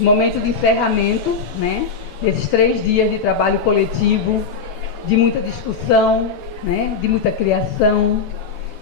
momento de encerramento, né, desses 3 dias de trabalho coletivo, de muita discussão, né, de muita criação,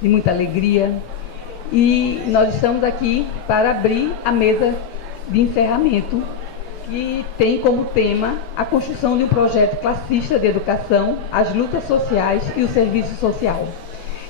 de muita alegria. E nós estamos aqui para abrir a mesa de encerramento, que tem como tema a construção de um projeto classista de educação, as lutas sociais e o serviço social.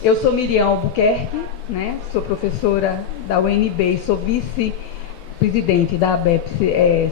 Eu sou Miriam Albuquerque, né, sou professora da UNB e sou vice-presidente da ABEPS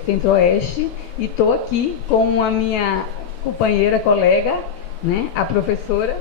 Centro-Oeste, e estou aqui com a minha companheira, colega, né, a professora...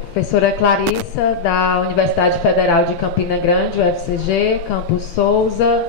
Professora Clarissa, da Universidade Federal de Campina Grande, UFCG, Campus Souza,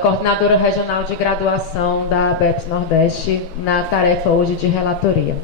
coordenadora regional de graduação da ABEPS Nordeste, na tarefa hoje de relatoria.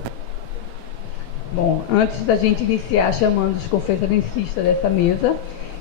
Bom, antes da gente iniciar chamando os conferencistas dessa mesa,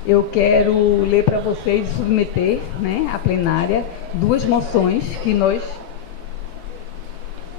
eu quero ler para vocês e submeter, né, à plenária 2 moções que nós...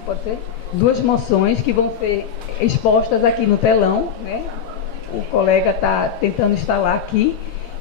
Pode ser? 2 moções que vão ser expostas aqui no telão, né? O colega está tentando instalar aqui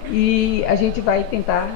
e a gente vai tentar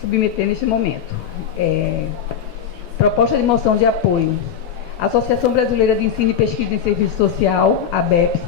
submeter neste momento. Proposta de moção de apoio. A Associação Brasileira de Ensino e Pesquisa em Serviço Social, ABEPS,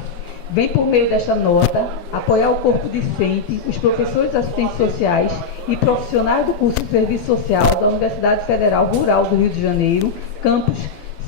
vem por meio desta nota apoiar o corpo docente, os professores assistentes sociais e profissionais do curso de Serviço Social da Universidade Federal Rural do Rio de Janeiro, campus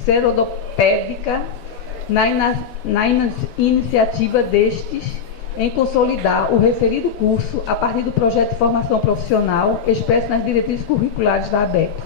Serodopédica, na iniciativa destes em consolidar o referido curso a partir do projeto de formação profissional expresso nas diretrizes curriculares da ABEPS.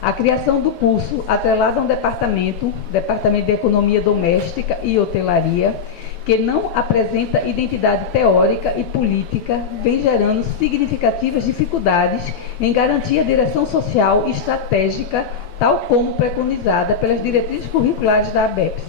A criação do curso, atrelado a um departamento de Economia Doméstica e Hotelaria, que não apresenta identidade teórica e política, vem gerando significativas dificuldades em garantir a direção social estratégica, tal como preconizada pelas diretrizes curriculares da ABEPS.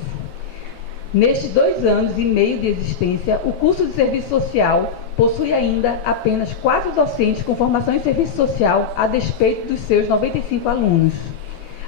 Nestes 2 anos e meio de existência, o curso de Serviço Social possui ainda apenas 4 docentes com formação em Serviço Social, a despeito dos seus 95 alunos.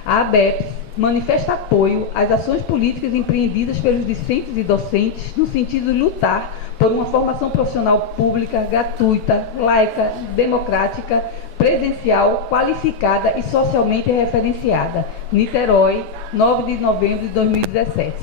A ABEPS manifesta apoio às ações políticas empreendidas pelos discentes e docentes no sentido de lutar por uma formação profissional pública, gratuita, laica, democrática, presencial, qualificada e socialmente referenciada. Niterói, 9 de novembro de 2017.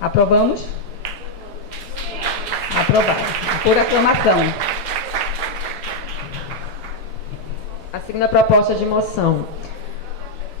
Aprovamos? Aprovado. Por aclamação. A segunda proposta de moção.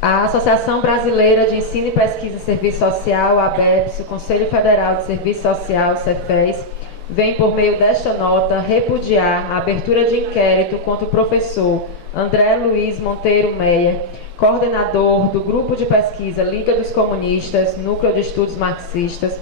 A Associação Brasileira de Ensino e Pesquisa em Serviço Social, a ABEPS, o Conselho Federal de Serviço Social, CEFES, vem, por meio desta nota, repudiar a abertura de inquérito contra o professor André Luiz Monteiro Meyer, coordenador do Grupo de Pesquisa Liga dos Comunistas, Núcleo de Estudos Marxistas,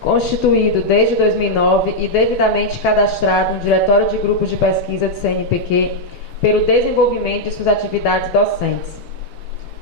constituído desde 2009 e devidamente cadastrado no Diretório de Grupos de Pesquisa do CNPq, pelo desenvolvimento de suas atividades docentes.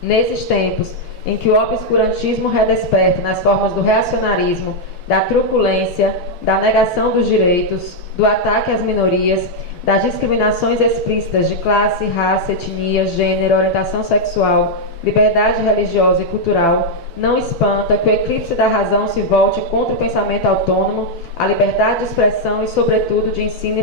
Nesses tempos em que o obscurantismo redesperta nas formas do reacionarismo, da truculência, da negação dos direitos, do ataque às minorias, das discriminações explícitas de classe, raça, etnia, gênero, orientação sexual, liberdade religiosa e cultural, não espanta que o eclipse da razão se volte contra o pensamento autônomo, a liberdade de expressão e, sobretudo, de ensino e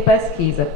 pesquisa.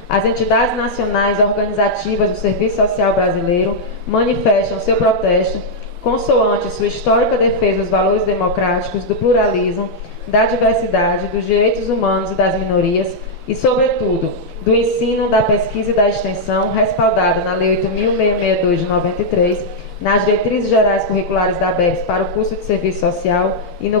As entidades nacionais organizativas do Serviço Social Brasileiro manifestam seu protesto consoante sua histórica defesa dos valores democráticos, do pluralismo, da diversidade, dos direitos humanos e das minorias e, sobretudo, do ensino, da pesquisa e da extensão, respaldada na Lei 8.662 de 93, nas diretrizes gerais curriculares da ABEPS para o curso de Serviço Social e no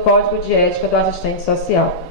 Código de Ética do Assistente Social.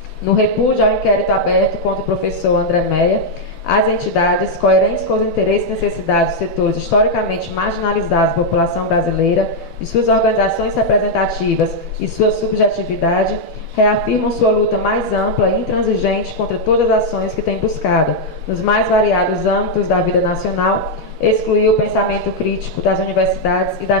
No repúdio ao inquérito aberto contra o professor André Meyer, as entidades, coerentes com os interesses e necessidades dos setores historicamente marginalizados da população brasileira, de suas organizações representativas e sua subjetividade, reafirmam sua luta mais ampla e intransigente contra todas as ações que têm buscado, nos mais variados âmbitos da vida nacional, excluir o pensamento crítico das universidades e da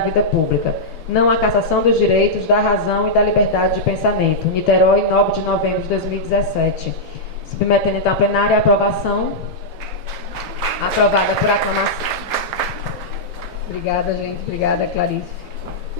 vida pública. Não a cassação dos direitos, da razão e da liberdade de pensamento. Niterói, 9 de novembro de 2017. Submetendo então a plenária a aprovação. Aprovada por aclamação. Obrigada, gente. Obrigada, Clarice.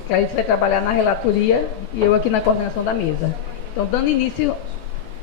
Clarice vai trabalhar na relatoria e eu aqui na coordenação da mesa. Então, dando início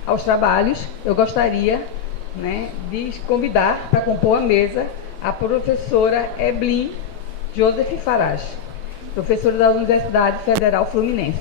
aos trabalhos, eu gostaria, né, de convidar para compor a mesa a professora Eblin Joseph Farage, professora da Universidade Federal Fluminense.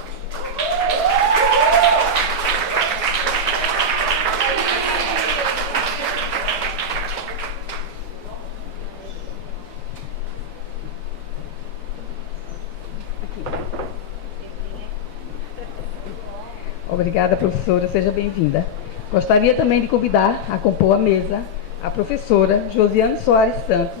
Obrigada, professora, seja bem-vinda. Gostaria também de convidar a compor a mesa a professora Josiane Soares Santos,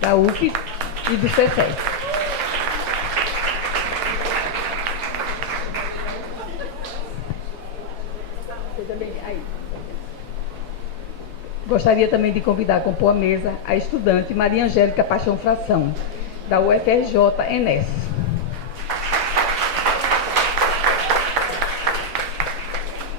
da UF e do CECES. Gostaria também de convidar a compor a mesa a estudante Maria Angélica Paixão Fração, da UFRJ Enes.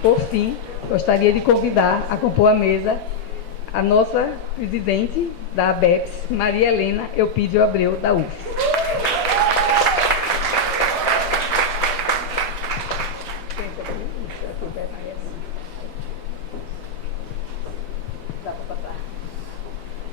Por fim, gostaria de convidar a compor a mesa a nossa presidente da ABEPS, Maria Helena Eupídio Abreu, da UF.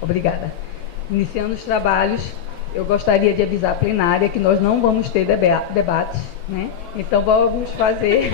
Obrigada. Iniciando os trabalhos, eu gostaria de avisar a plenária que nós não vamos ter debates, né? Então vamos fazer...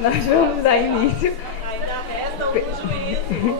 Nós vamos dar início. Ainda resta algum juízo.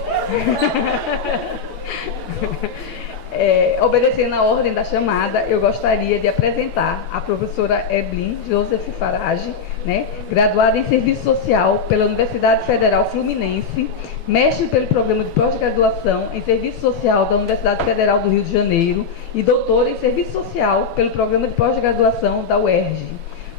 Obedecendo a ordem da chamada, eu gostaria de apresentar a professora Eblin Joseph Farage, né, graduada em Serviço Social pela Universidade Federal Fluminense, mestre pelo Programa de Pós-Graduação em Serviço Social da Universidade Federal do Rio de Janeiro e doutora em Serviço Social pelo Programa de Pós-Graduação da UERJ.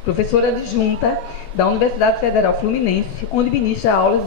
Professora adjunta da Universidade Federal Fluminense, onde ministra aulas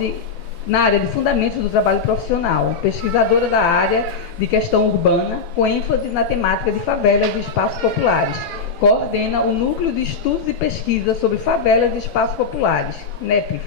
na área de Fundamentos do Trabalho Profissional, pesquisadora da área de Questão Urbana, com ênfase na temática de favelas e espaços populares. Coordena o Núcleo de Estudos e Pesquisa sobre Favelas e Espaços Populares, NEPIF.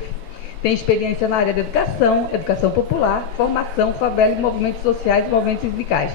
Tem experiência na área de educação, educação popular, formação, favela e movimentos sociais e movimentos sindicais.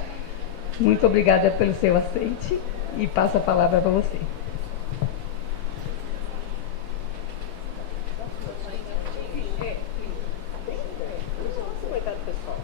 Muito obrigada pelo seu aceite e passo a palavra para você.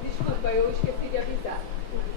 Desculpa, eu esqueci de avisar.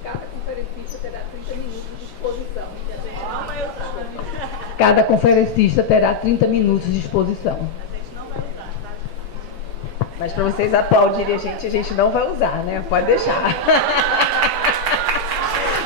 Cada conferencista terá 30 minutos de exposição. Cada conferencista terá 30 minutos de exposição. A gente não vai usar, tá? Mas para vocês aplaudirem a gente não vai usar, né? Pode deixar.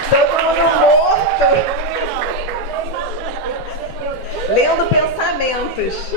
Todo mundo morto. Lendo pensamentos.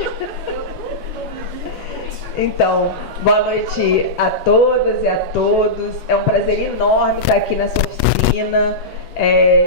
Então, boa noite a todas e a todos. É um prazer enorme estar aqui nessa oficina.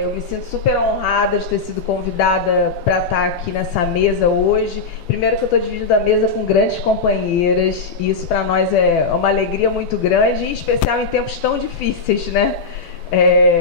Eu me sinto super honrada de ter sido convidada para estar aqui nessa mesa hoje. Primeiro que eu estou dividindo a mesa com grandes companheiras, e isso para nós é uma alegria muito grande, em especial em tempos tão difíceis, né?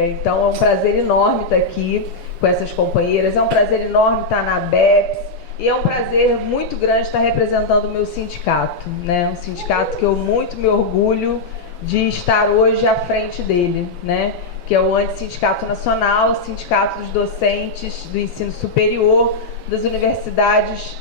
Então é um prazer enorme estar aqui com essas companheiras, é um prazer enorme estar na ABEPS, e é um prazer muito grande estar representando o meu sindicato, né? Um sindicato que eu muito me orgulho de estar hoje à frente dele, né? Que é o Antissindicato Nacional, Sindicato dos Docentes do Ensino Superior das universidades,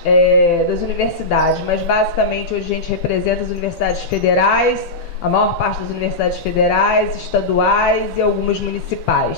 mas basicamente hoje a gente representa as universidades federais, a maior parte das universidades federais, estaduais e algumas municipais.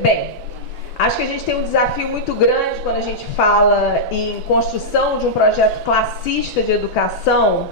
Bem, acho que a gente tem um desafio muito grande quando a gente fala em construção de um projeto classista de educação,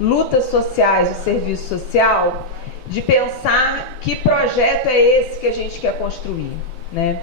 lutas sociais e serviço social, de pensar que projeto é esse que a gente quer construir, né?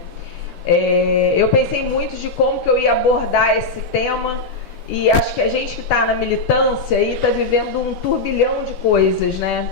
Eu pensei muito de como que eu ia abordar esse tema, e acho que a gente que está na militância aí está vivendo um turbilhão de coisas, né?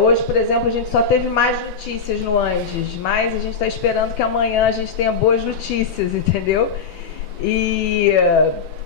Hoje, por exemplo, a gente só teve mais notícias no Andes, mas a gente está esperando que amanhã a gente tenha boas notícias, entendeu?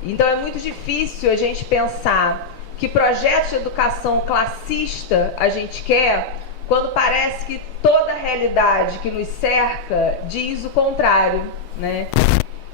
Então é muito difícil a gente pensar que projeto de educação classista a gente quer, quando parece que toda a realidade que nos cerca diz o contrário, né?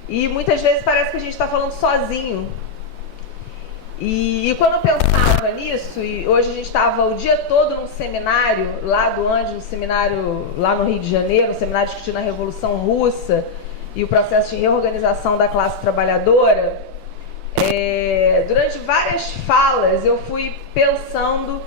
E muitas vezes parece que a gente está falando sozinho. E quando eu pensava nisso, e hoje a gente estava o dia todo num seminário lá do Andes, um seminário lá no Rio de Janeiro, um seminário discutindo a Revolução Russa e o processo de reorganização da classe trabalhadora, durante várias falas eu fui pensando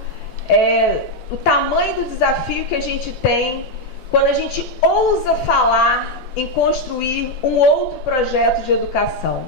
o tamanho do desafio que a gente tem quando a gente ousa falar em construir um outro projeto de educação.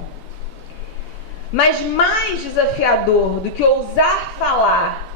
Mas mais desafiador do que ousar falar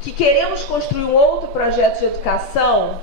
que queremos construir um outro projeto de educação,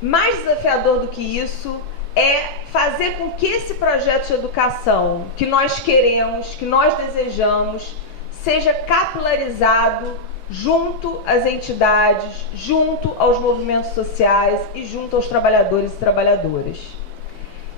mais desafiador do que isso é fazer com que esse projeto de educação que nós queremos, que nós desejamos, seja capilarizado junto às entidades, junto aos movimentos sociais e junto aos trabalhadores e trabalhadoras.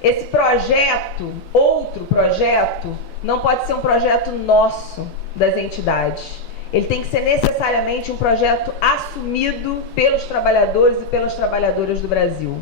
Esse projeto, outro projeto, não pode ser um projeto nosso, das entidades. Ele tem que ser necessariamente um projeto assumido pelos trabalhadores e pelas trabalhadoras do Brasil.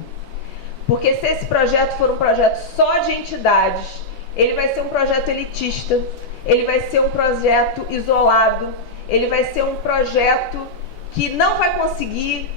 Porque se esse projeto for um projeto só de entidades, ele vai ser um projeto elitista, ele vai ser um projeto isolado, ele vai ser um projeto que não vai conseguir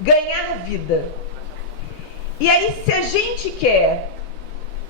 ganhar vida. E aí, se a gente quer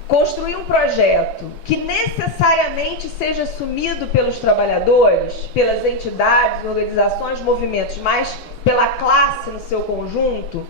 construir um projeto que necessariamente seja assumido pelos trabalhadores, pelas entidades, organizações, movimentos, mas pela classe no seu conjunto,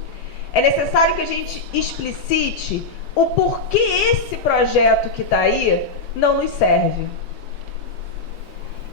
é necessário que a gente explicite o porquê esse projeto que está aí não nos serve.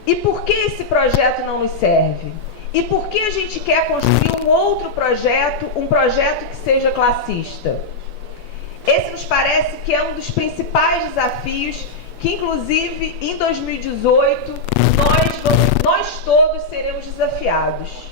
E por que esse projeto não nos serve? E por que a gente quer construir um outro projeto, um projeto que seja classista? Esse nos parece que é um dos principais desafios que, inclusive, em 2018, nós todos seremos desafiados.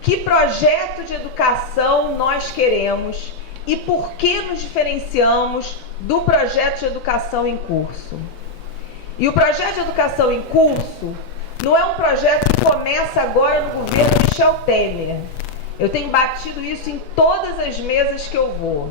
Que projeto de educação nós queremos e por que nos diferenciamos do projeto de educação em curso? E o projeto de educação em curso não é um projeto que começa agora no governo Michel Temer. Eu tenho batido isso em todas as mesas que eu vou.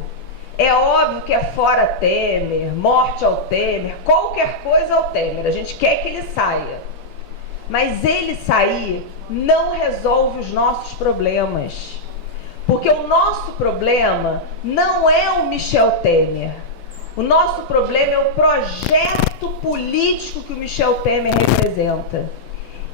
É óbvio que é fora Temer, morte ao Temer, qualquer coisa ao Temer. A gente quer que ele saia. Mas ele sair não resolve os nossos problemas. Porque o nosso problema não é o Michel Temer. O nosso problema é o projeto político que o Michel Temer representa.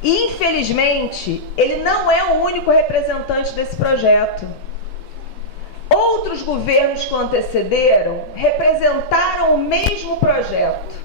E, infelizmente, ele não é o único representante desse projeto. Outros governos que o antecederam representaram o mesmo projeto.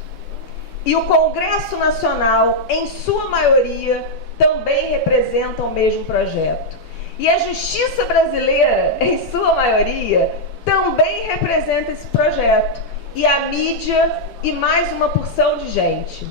E o Congresso Nacional, em sua maioria, também representa o mesmo projeto. E a Justiça Brasileira, em sua maioria, também representa esse projeto. E a mídia e mais uma porção de gente.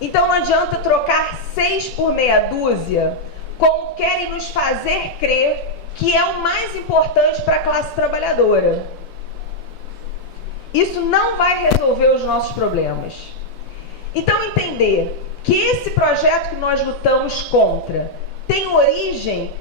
Então não adianta trocar 6 por meia dúzia, como querem nos fazer crer que é o mais importante para a classe trabalhadora. Isso não vai resolver os nossos problemas. Então entender que esse projeto que nós lutamos contra tem origem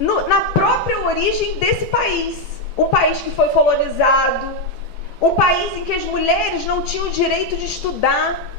na própria origem desse país. Um país que foi colonizado, um país em que as mulheres não tinham o direito de estudar.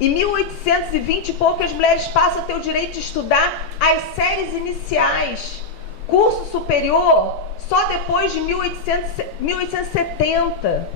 Em 1820 e pouco, as mulheres passam a ter o direito de estudar as séries iniciais. Curso superior, só depois de 1870,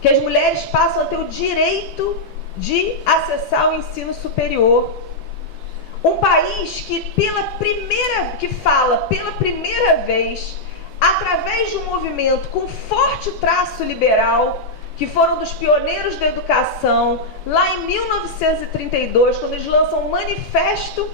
que as mulheres passam a ter o direito de acessar o ensino superior. Um país que fala pela primeira vez, através de um movimento com forte traço liberal, que foram dos pioneiros da educação, lá em 1932, quando eles lançam o Manifesto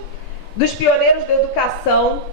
dos Pioneiros da Educação,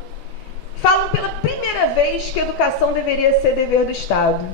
falam pela primeira vez que a educação deveria ser dever do Estado.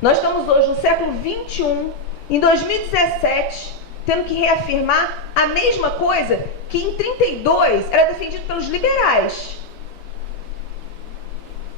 Nós estamos hoje no século XXI, em 2017, tendo que reafirmar a mesma coisa que em 32 era defendido pelos liberais.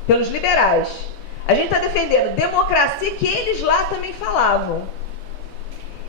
Pelos liberais. A gente está defendendo democracia que eles lá também falavam.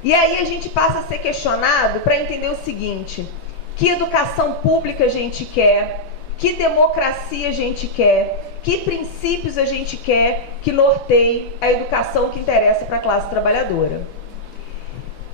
E aí a gente passa a ser questionado para entender o seguinte: que educação pública a gente quer, que democracia a gente quer, que princípios a gente quer que norteie a educação que interessa para a classe trabalhadora.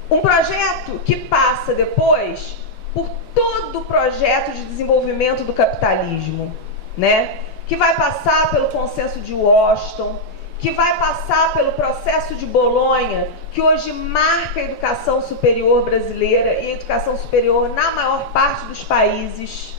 Um projeto que passa depois por todo o projeto de desenvolvimento do capitalismo, né? Que vai passar pelo consenso de Washington, que vai passar pelo processo de Bolonha, que hoje marca a educação superior brasileira e a educação superior na maior parte dos países.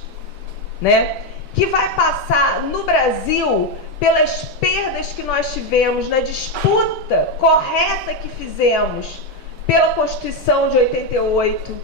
né? Que vai passar no Brasil pelas perdas que nós tivemos na disputa correta que fizemos pela Constituição de 88,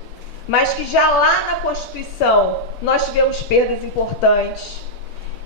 mas que já lá na Constituição nós tivemos perdas importantes,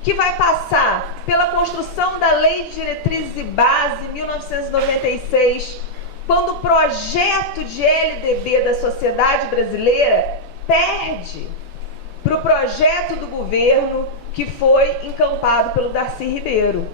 que vai passar pela construção da Lei de Diretrizes e Base, 1996, quando o projeto de LDB da sociedade brasileira perde para o projeto do governo que foi encampado pelo Darcy Ribeiro.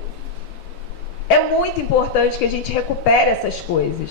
É muito importante que a gente recupere essas coisas.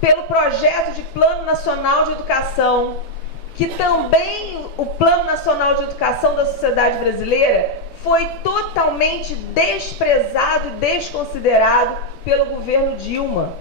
Pelo projeto de Plano Nacional de Educação, que também o Plano Nacional de Educação da sociedade brasileira foi totalmente desprezado e desconsiderado pelo governo Dilma.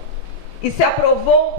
E se aprovou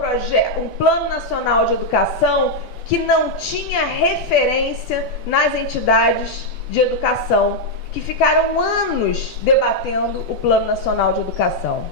um Plano Nacional de Educação que não tinha referência nas entidades de educação, que ficaram anos debatendo o Plano Nacional de Educação.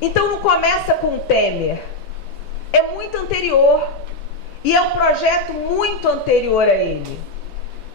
Então não começa com o Temer, é muito anterior, e é um projeto muito anterior a ele.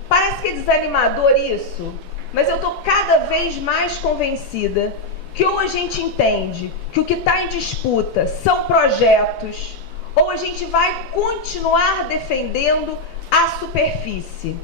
Parece que é desanimador isso, mas eu estou cada vez mais convencida que ou a gente entende que o que está em disputa são projetos, ou a gente vai continuar defendendo a superfície.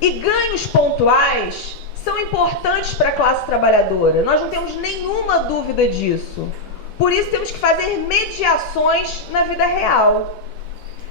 E ganhos pontuais são importantes para a classe trabalhadora, nós não temos nenhuma dúvida disso. Por isso temos que fazer mediações na vida real.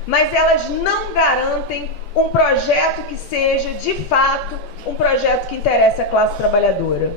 Mas elas não garantem um projeto que seja, de fato, um projeto que interesse a classe trabalhadora.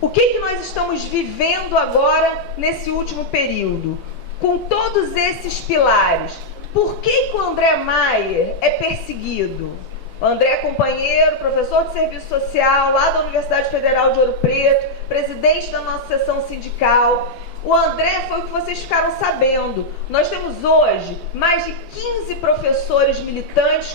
O que nós estamos vivendo agora, nesse último período? Com todos esses pilares, por que o André Maier é perseguido? O André é companheiro, professor de serviço social, lá da Universidade Federal de Ouro Preto, presidente da nossa seção sindical. O André foi o que vocês ficaram sabendo. Nós temos hoje mais de 15 professores militantes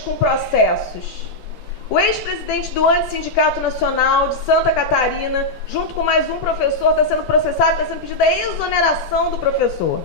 com processos. O ex-presidente do Antissindicato Nacional de Santa Catarina, junto com mais um professor, está sendo processado, está sendo pedida a exoneração do professor.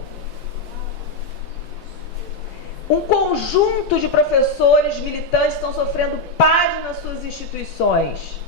Um conjunto de professores militantes estão sofrendo pádio nas suas instituições.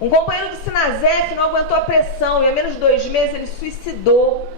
Um companheiro do Sinasef não aguentou a pressão e há menos de 2 meses ele suicidou.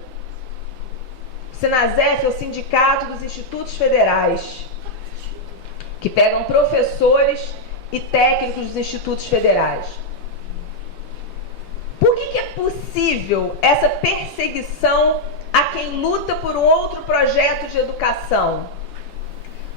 O Sinasef é o sindicato dos institutos federais, que pegam professores e técnicos dos institutos federais. Por que é possível essa perseguição a quem luta por um outro projeto de educação?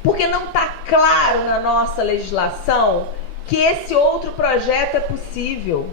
Porque não está claro na nossa legislação que esse outro projeto é possível.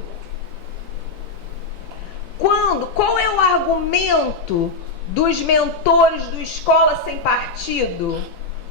Qual é o argumento dos mentores do Escola Sem Partido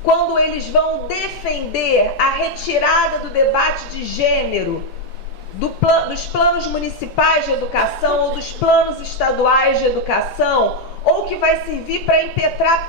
quando eles vão defender a retirada do debate de gênero dos planos municipais de educação ou dos planos estaduais de educação, ou que vai servir para impetrar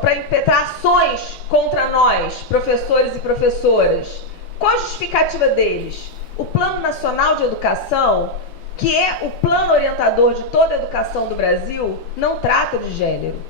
para impetrar ações contra nós, professores e professoras? Qual a justificativa deles? O Plano Nacional de Educação, que é o plano orientador de toda a educação do Brasil, não trata de gênero.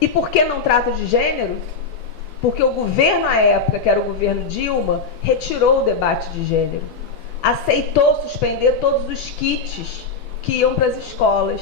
E por que não trata de gênero? Porque o governo, à época, que era o governo Dilma, retirou o debate de gênero. Aceitou suspender todos os kits que iam para as escolas.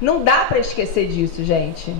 Não dá para esquecer disso, gente.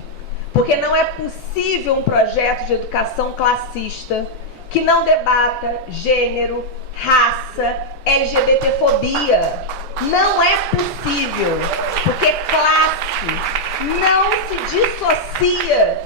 Porque não é possível um projeto de educação classista que não debata gênero, raça, LGBTfobia. Não é possível. Porque classe não se dissocia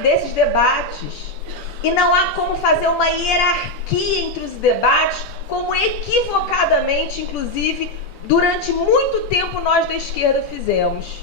desses debates. E não há como fazer uma hierarquia entre os debates, como equivocadamente, inclusive, durante muito tempo nós da esquerda fizemos.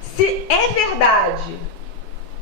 Se é verdade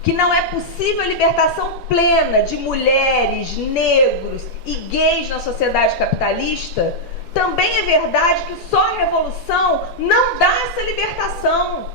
que não é possível a libertação plena de mulheres, negros e gays na sociedade capitalista, também é verdade que só a revolução não dá essa libertação.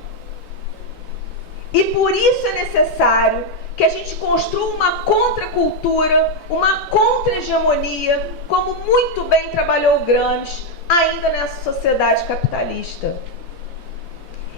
E por isso é necessário que a gente construa uma contracultura, uma contra-hegemonia, como muito bem trabalhou o Gramsci, ainda nessa sociedade capitalista.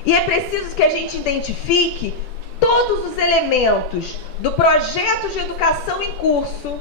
E é preciso que a gente identifique todos os elementos do projeto de educação em curso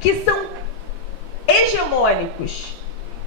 que são hegemônicos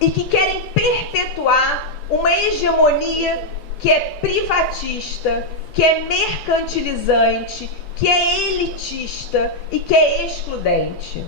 e que querem perpetuar uma hegemonia que é privatista, que é mercantilizante, que é elitista e que é excludente.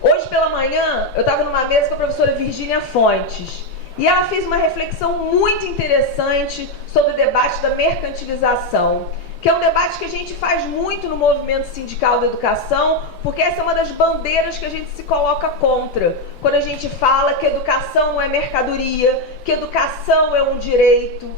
Hoje pela manhã, eu estava numa mesa com a professora Virgínia Fontes e ela fez uma reflexão muito interessante sobre o debate da mercantilização, que é um debate que a gente faz muito no movimento sindical da educação, porque essa é uma das bandeiras que a gente se coloca contra, quando a gente fala que educação não é mercadoria, que educação é um direito.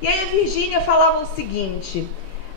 E aí a Virgínia falava o seguinte: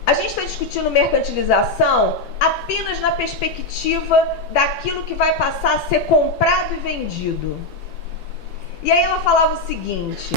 a gente está discutindo mercantilização apenas na perspectiva daquilo que vai passar a ser comprado e vendido. E aí ela falava o seguinte: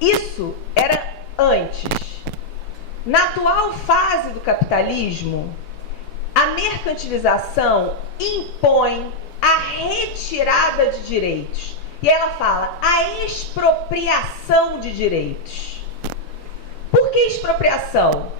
isso era antes. Na atual fase do capitalismo, a mercantilização impõe a retirada de direitos. E ela fala a expropriação de direitos. Por que expropriação?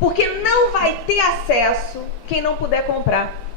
Porque não vai ter acesso quem não puder comprar.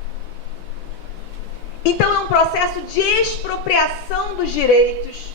Então é um processo de expropriação dos direitos,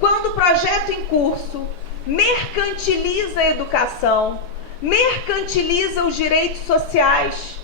quando o projeto em curso mercantiliza a educação, mercantiliza os direitos sociais,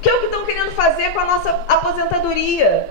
que é o que estão querendo fazer com a nossa aposentadoria.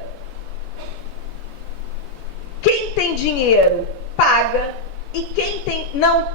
Quem tem dinheiro paga e quem não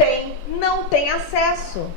tem acesso.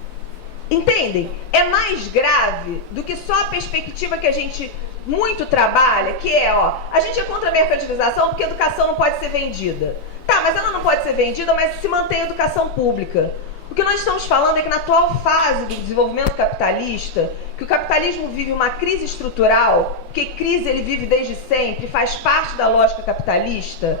Entendem? É mais grave do que só a perspectiva que a gente muito trabalha, que é, a gente é contra a mercantilização porque a educação não pode ser vendida. Tá, mas ela não pode ser vendida, mas se mantém a educação pública. O que nós estamos falando é que na atual fase do desenvolvimento capitalista, que o capitalismo vive uma crise estrutural, porque crise ele vive desde sempre, faz parte da lógica capitalista,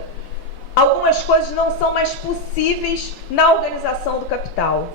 algumas coisas não são mais possíveis na organização do capital.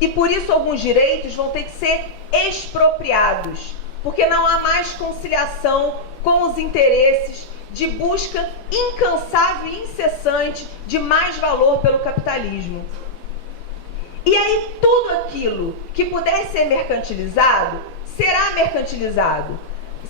E por isso alguns direitos vão ter que ser expropriados, porque não há mais conciliação com os interesses de busca incansável e incessante de mais valor pelo capitalismo. E aí tudo aquilo que puder ser mercantilizado, será mercantilizado.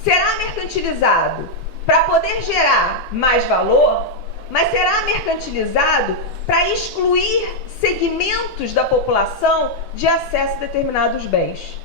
Será mercantilizado para poder gerar mais valor, mas será mercantilizado para excluir segmentos da população de acesso a determinados bens,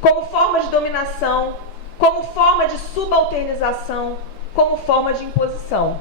como forma de dominação, como forma de subalternização, como forma de imposição.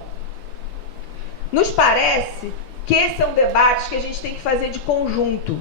Nos parece que esse é um debate que a gente tem que fazer de conjunto,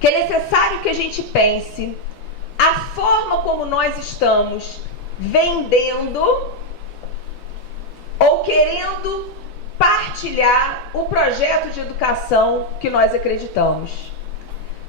que é necessário que a gente pense a forma como nós estamos vendendo ou querendo partilhar o projeto de educação que nós acreditamos.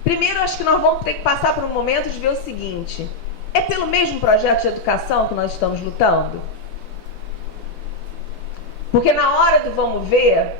Primeiro, acho que nós vamos ter que passar por um momento de ver o seguinte: é pelo mesmo projeto de educação que nós estamos lutando? Porque na hora do vamos ver,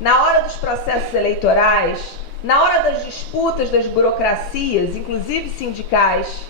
na hora dos processos eleitorais, na hora das disputas das burocracias, inclusive sindicais,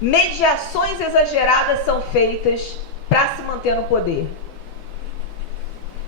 mediações exageradas são feitas para se manter no poder.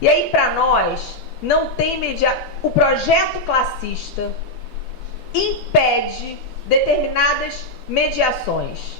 E aí, para nós, não tem o projeto classista impede determinadas mediações.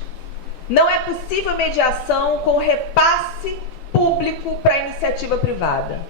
Não é possível mediação com repasse público para a iniciativa privada.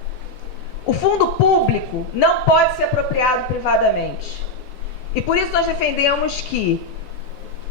O fundo público não pode ser apropriado privadamente. E por isso nós defendemos que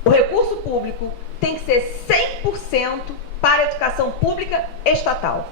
o recurso público tem que ser 100% para a educação pública estatal.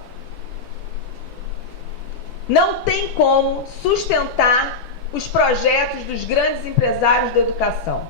Não tem como sustentar os projetos dos grandes empresários da educação.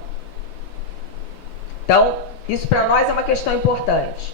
Então, isso para nós é uma questão importante.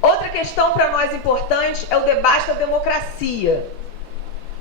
Outra questão para nós importante é o debate da democracia.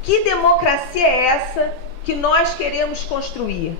Que democracia é essa que nós queremos construir?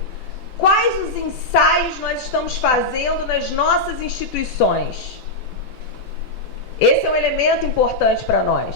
Quais os ensaios nós estamos fazendo nas nossas instituições? Esse é um elemento importante para nós.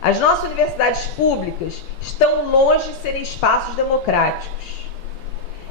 As nossas universidades públicas estão longe de serem espaços democráticos.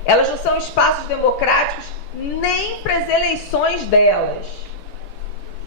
Elas não são espaços democráticos nem para as eleições delas.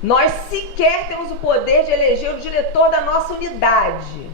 Nós sequer temos o poder de eleger o diretor da nossa unidade,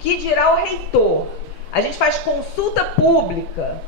que dirá o reitor. A gente faz consulta pública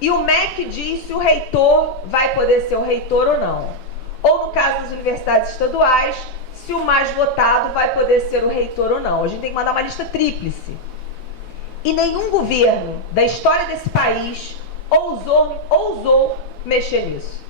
e o MEC diz se o reitor vai poder ser o reitor ou não. Ou no caso das universidades estaduais, se o mais votado vai poder ser o reitor ou não. A gente tem que mandar uma lista tríplice. E nenhum governo da história desse país ousou mexer nisso.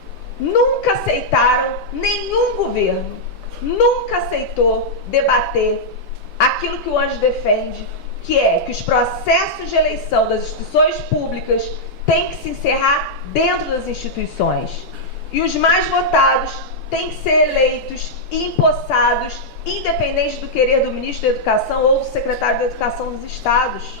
Nunca aceitaram, nenhum governo nunca aceitou debater aquilo que o Andes defende, que é que os processos de eleição das instituições públicas têm que se encerrar dentro das instituições. E os mais votados têm que ser eleitos e empossados, independente do querer do ministro da Educação ou do secretário da Educação dos estados.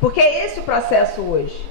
Porque é esse o processo hoje.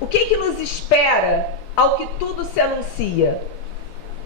O que nos espera ao que tudo se anuncia?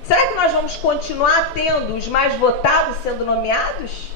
Será que nós vamos continuar tendo os mais votados sendo nomeados?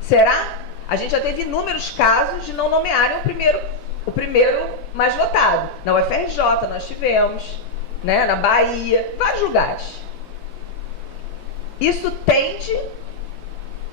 Será? A gente já teve inúmeros casos de não nomearem o primeiro mais votado. Na UFRJ nós tivemos, né? Na Bahia, vários lugares. Isso tende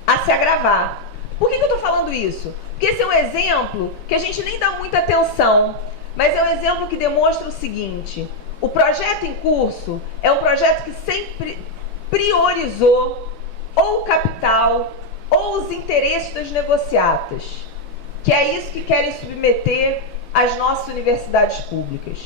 a se agravar. Por que eu estou falando isso? Porque esse é um exemplo que a gente nem dá muita atenção, mas é um exemplo que demonstra o seguinte: o projeto em curso é um projeto que sempre priorizou ou o capital ou os interesses das negociatas, que é isso que querem submeter as nossas universidades públicas.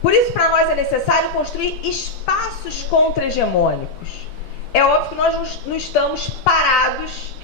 Por isso, para nós é necessário construir espaços contra-hegemônicos. É óbvio que nós não estamos parados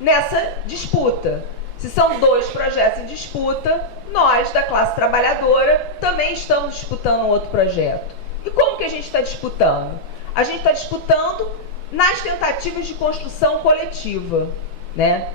nessa disputa. Se são dois projetos em disputa, nós, da classe trabalhadora, também estamos disputando um outro projeto. E como que a gente está disputando? A gente está disputando nas tentativas de construção coletiva, né?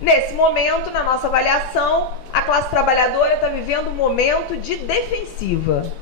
Nesse momento, na nossa avaliação, a classe trabalhadora está vivendo um momento de defensiva.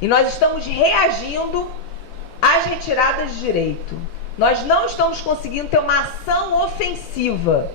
E nós estamos reagindo às retiradas de direito. Nós não estamos conseguindo ter uma ação ofensiva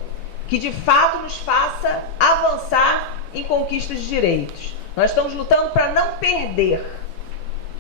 que de fato nos faça avançar em conquistas de direitos. Nós estamos lutando para não perder.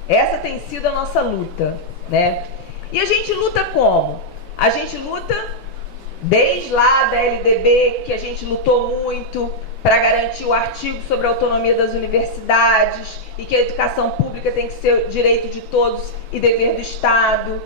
Essa tem sido a nossa luta, né? E a gente luta como? A gente luta desde lá da LDB, que a gente lutou muito para garantir o artigo sobre a autonomia das universidades e que a educação pública tem que ser direito de todos e dever do Estado.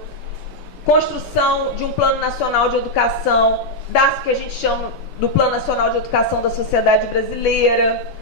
Construção de um Plano Nacional de Educação, das que a gente chama do Plano Nacional de Educação da Sociedade Brasileira.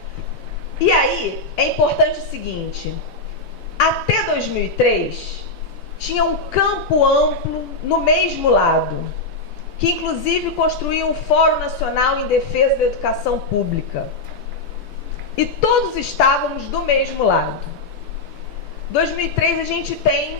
E aí, é importante o seguinte: até 2003, tinha um campo amplo no mesmo lado, que inclusive construía um Fórum Nacional em Defesa da Educação Pública. E todos estávamos do mesmo lado. 2003 a gente tem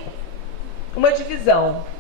uma divisão.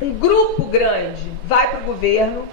Um grupo grande vai para o governo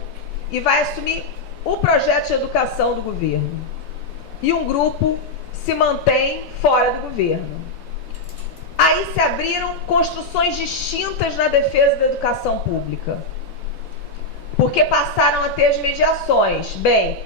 e vai assumir o projeto de educação do governo. E um grupo se mantém fora do governo. Aí se abriram construções distintas na defesa da educação pública. Porque passaram a ter as mediações. Bem,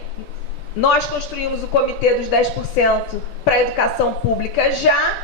nós construímos o comitê dos 10% para a educação pública já,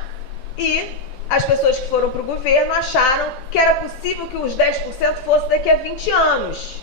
e as pessoas que foram para o governo acharam que era possível que os 10% fosse daqui a 20 anos.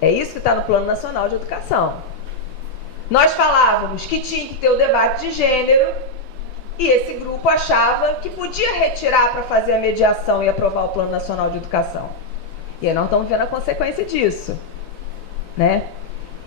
É isso que está no Plano Nacional de Educação. Nós falávamos que tinha que ter o debate de gênero, e esse grupo achava que podia retirar para fazer a mediação e aprovar o Plano Nacional de Educação. E aí nós estamos vendo a consequência disso, né?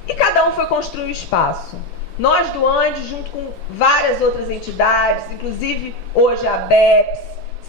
E cada um foi construir o espaço. Nós do Andes, junto com várias outras entidades, inclusive hoje a BEPS,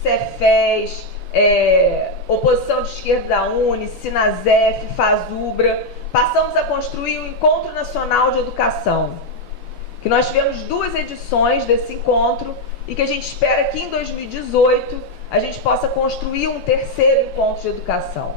Cefes, Oposição de Esquerda da Uni, Sinasef, Fazubra, passamos a construir o Encontro Nacional de Educação, que nós tivemos 2 edições desse encontro e que a gente espera que em 2018 a gente possa construir um 3º encontro de educação.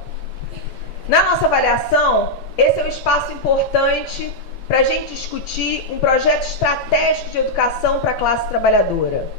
Na nossa avaliação, esse é um espaço importante para a gente discutir um projeto estratégico de educação para a classe trabalhadora,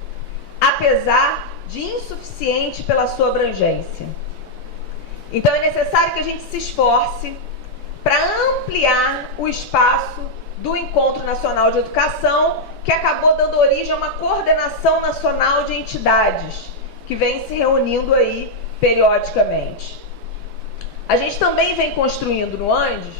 apesar de insuficiente pela sua abrangência. Então é necessário que a gente se esforce para ampliar o espaço do Encontro Nacional de Educação, que acabou dando origem a uma coordenação nacional de entidades, que vem se reunindo aí periodicamente. A gente também vem construindo no Andes,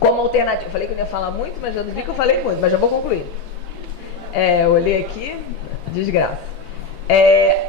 como alternativa. Eu falei que eu não ia falar muito, mas já vi que eu falei muito, mas já vou concluir. Eu olhei aqui, desgraça.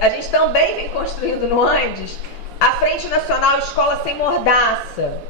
A gente também vem construindo no Andes a Frente Nacional Escola Sem Mordaça,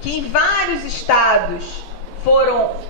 que em vários estados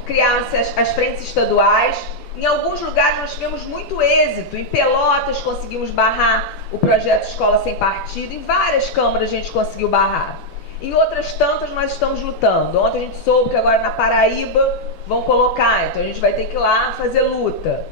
criaram-se as frentes estaduais. Em alguns lugares nós tivemos muito êxito. Em Pelotas conseguimos barrar o projeto Escola Sem Partido. Em várias câmaras a gente conseguiu barrar. Em outras tantas nós estamos lutando. Ontem a gente soube que agora na Paraíba vão colocar. Então a gente vai ter que ir lá fazer luta.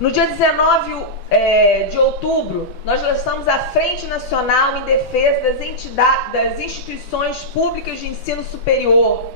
No dia 19 de outubro, nós lançamos a Frente Nacional em Defesa das instituições públicas de ensino superior,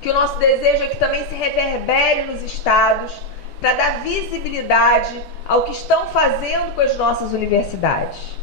que o nosso desejo é que também se reverbere nos estados, para dar visibilidade ao que estão fazendo com as nossas universidades.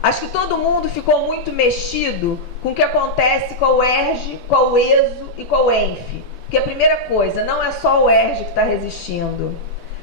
Acho que todo mundo ficou muito mexido com o que acontece com a UERJ, com a UESO e com a UENF. Porque a primeira coisa, não é só a UERJ que está resistindo.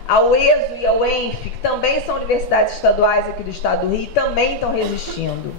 A UESO e a UENF, que também são universidades estaduais aqui do estado do Rio, também estão resistindo.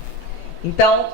Então,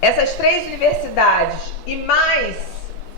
essas três universidades e mais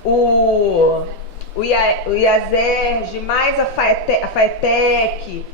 o IASERJ, mais a FAETEC,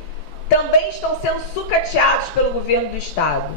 também estão sendo sucateados pelo governo do estado.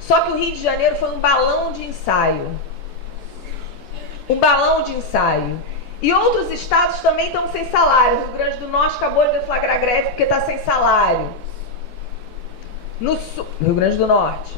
Só que o Rio de Janeiro foi um balão de ensaio. Um balão de ensaio. E outros estados também estão sem salário. O Rio Grande do Norte acabou de deflagrar greve porque está sem salário. No Sul, Rio Grande do Norte.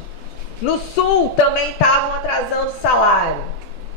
No Sul também estavam atrasando o salário.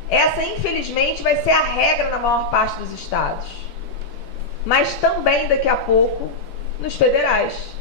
Essa, infelizmente, vai ser a regra na maior parte dos estados. Mas também, daqui a pouco, nos federais.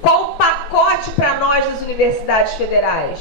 Qual o pacote para nós das universidades federais?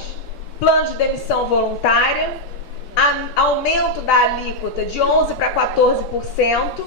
Plano de demissão voluntária, aumento da alíquota de 11% para 14%,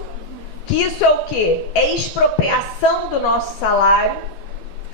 que isso é o quê? É expropriação do nosso salário,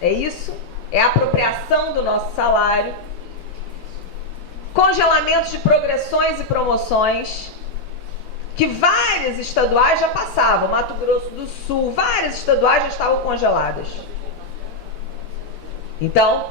é isso? É apropriação do nosso salário. Congelamento de progressões e promoções, que várias estaduais já passavam, Mato Grosso do Sul, várias estaduais já estavam congeladas. Então,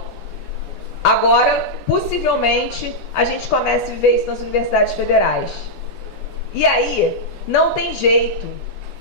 agora, possivelmente, a gente começa a viver isso nas universidades federais. E aí, não tem jeito.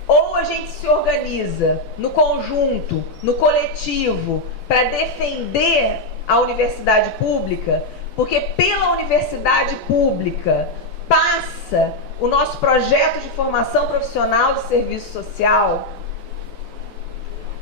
Ou a gente se organiza no conjunto, no coletivo, para defender a universidade pública, porque pela universidade pública passa o nosso projeto de formação profissional de serviço social,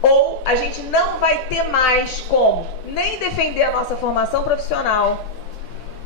ou a gente não vai ter mais como nem defender a nossa formação profissional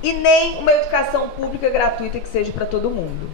e nem uma educação pública gratuita que seja para todo mundo.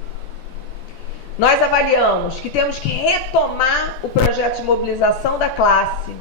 Nós avaliamos que temos que retomar o projeto de mobilização da classe.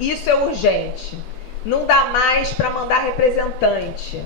Isso é urgente. Não dá mais para mandar representante,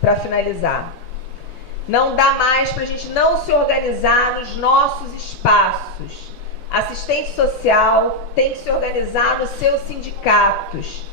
para finalizar. Não dá mais para a gente não se organizar nos nossos espaços. Assistente social tem que se organizar nos seus sindicatos,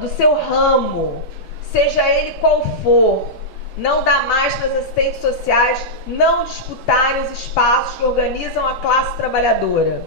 do seu ramo, seja ele qual for. Não dá mais para os assistentes sociais não disputarem os espaços que organizam a classe trabalhadora.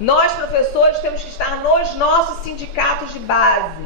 Nós, professores, temos que estar nos nossos sindicatos de base.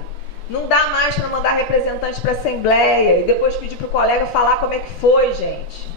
Não dá mais para mandar representantes para a assembleia e depois pedir para o colega falar como é que foi, gente.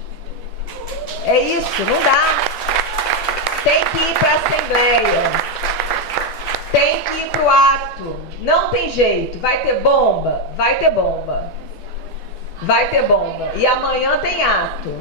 É isso, não dá. Tem que ir para a assembleia. Tem que ir para o ato. Não tem jeito. Vai ter bomba? Vai ter bomba. Vai ter bomba. E amanhã tem ato.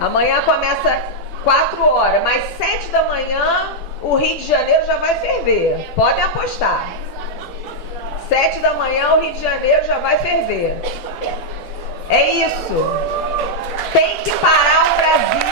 Amanhã começa 4 horas, mas 7 da manhã o Rio de Janeiro já vai ferver. Podem apostar. 7 da manhã o Rio de Janeiro já vai ferver. É isso. Tem que parar o Brasil.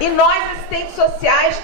E nós, assistentes sociais,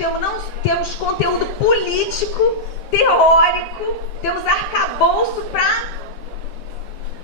temos conteúdo político, teórico, temos arcabouço para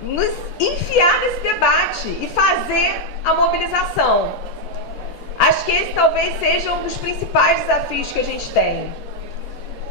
nos enfiar nesse debate e fazer a mobilização. Acho que esse talvez seja um dos principais desafios que a gente tem.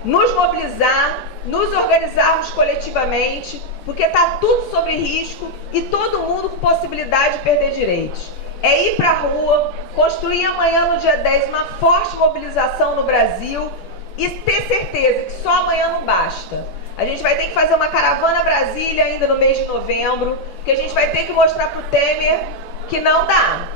nos mobilizar, nos organizarmos coletivamente, porque está tudo sobre risco e todo mundo com possibilidade de perder direitos. É ir para a rua, construir amanhã, no dia 10, uma forte mobilização no Brasil e ter certeza que só amanhã não basta. A gente vai ter que fazer uma caravana Brasília ainda no mês de novembro, porque a gente vai ter que mostrar para o Temer que não dá.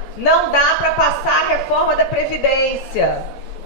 Não dá para passar a reforma da Previdência.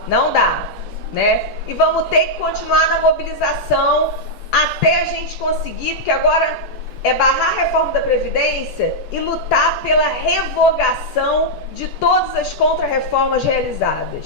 Não dá, né? E vamos ter que continuar na mobilização até a gente conseguir, porque agora é barrar a reforma da Previdência e lutar pela revogação de todas as contra-reformas realizadas.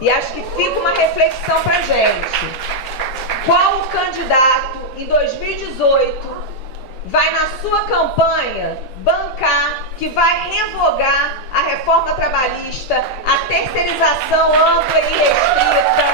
E acho que fica uma reflexão para a gente. Qual o candidato em 2018 vai na sua campanha bancar que vai revogar a reforma trabalhista, a terceirização ampla e restrita,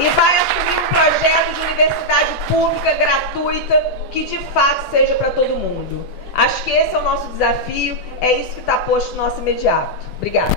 e vai assumir um projeto de universidade pública gratuita que de fato seja para todo mundo? Acho que esse é o nosso desafio, é isso que está posto no nosso imediato. Obrigada.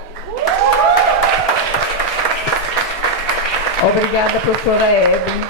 Obrigada, professora Evelyn,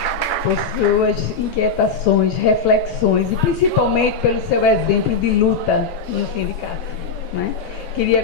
por suas inquietações, reflexões e principalmente pelo seu exemplo de luta no sindicato, né?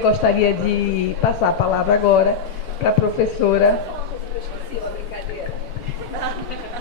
Gostaria de passar a palavra agora para a professora.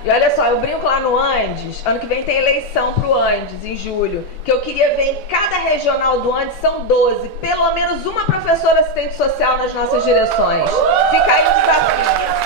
E olha só, eu brinco lá no Andes, ano que vem tem eleição para o Andes, em julho, que eu queria ver em cada regional do Andes, são 12, pelo menos uma professora assistente social nas nossas direções. Fica aí o desafio.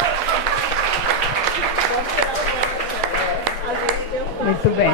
Muito bem.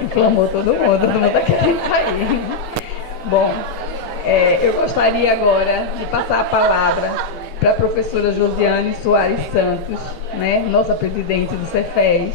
Inflamou todo mundo está querendo sair. Bom, eu gostaria agora de passar a palavra para a professora Josiane Soares Santos, né, nossa presidente do Cefes.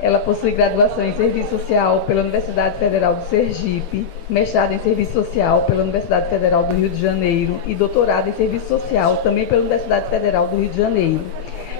Ela possui graduação em Serviço Social pela Universidade Federal do Sergipe, mestrado em Serviço Social pela Universidade Federal do Rio de Janeiro e doutorado em Serviço Social também pela Universidade Federal do Rio de Janeiro.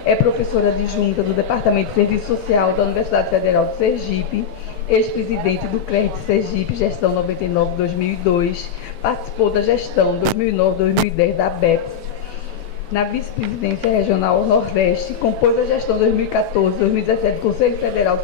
É professora adjunta do Departamento de Serviço Social da Universidade Federal do Sergipe, ex-presidente do CRERT Sergipe, gestão 99-2002, participou da gestão 2009-2010 da BEPS, na vice-presidência regional Nordeste, compôs a gestão 2014-2017 do Conselho Federal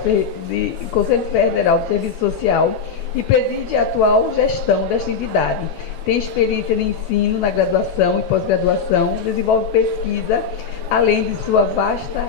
de Serviço Social e preside a atual gestão desta entidade. Tem experiência no ensino, na graduação e pós-graduação, desenvolve pesquisa, além de sua vasta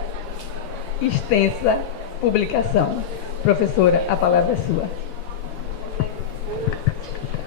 e extensa publicação. Professora, a palavra é sua.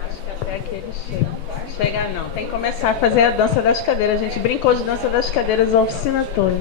Acho que até aqui ele chega. Chega não, tem que começar a fazer a dança das cadeiras. A gente brincou de dança das cadeiras a oficina toda.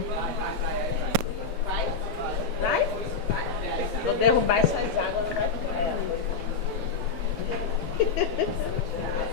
Vai? Vou derrubar essas águas, não vai ficar ela.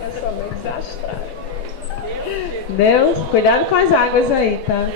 Eu sou meio desastrada. Deus, cuidado com as águas aí, tá?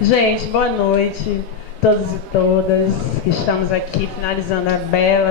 Gente, boa noite, todos e todas que estamos aqui finalizando a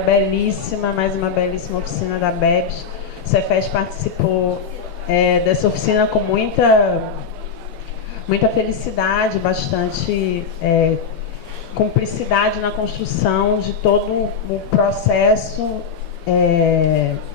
belíssima, mais uma belíssima oficina da BEPS. O Cefes participou dessa oficina com muita felicidade, bastante cumplicidade na construção de todo o processo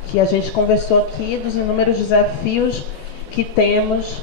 que a gente conversou aqui, dos inúmeros desafios que temos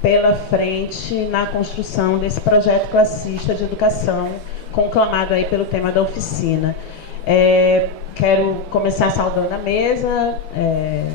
pela frente na construção desse projeto classista de educação, conclamado aí pelo tema da oficina. Quero começar saudando a mesa,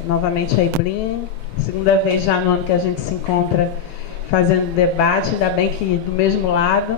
novamente a Evelyn, segunda vez já no ano que a gente se encontra fazendo debate, ainda bem que do mesmo lado.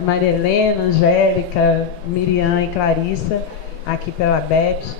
Maria Helena, Angélica, Miriam e Clarissa, aqui pela BEPS.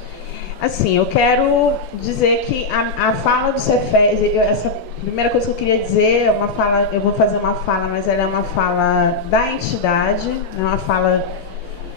Assim, eu quero dizer que a fala do Cefes, essa primeira coisa que eu queria dizer é uma fala, eu vou fazer uma fala, mas ela é uma fala da entidade, é uma fala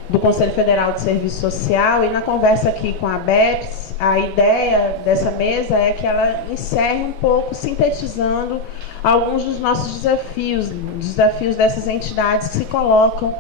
do Conselho Federal de Serviço Social, e na conversa aqui com a BEPS, a ideia dessa mesa é que ela encerre um pouco, sintetizando alguns dos nossos desafios, os desafios dessas entidades que se colocam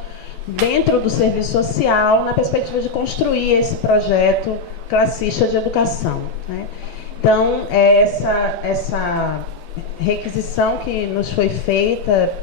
dentro do serviço social na perspectiva de construir esse projeto classista de educação, né? Então, essa requisição que nos foi feita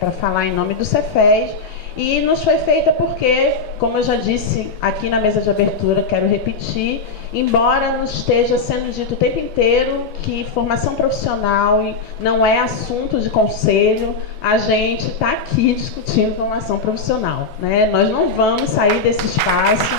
para falar em nome do Cefes, E nos foi feita porque, como eu já disse aqui na mesa de abertura, quero repetir, embora nos esteja sendo dito o tempo inteiro que formação profissional não é assunto de conselho, a gente está aqui discutindo formação profissional, né? Nós não vamos sair desse espaço,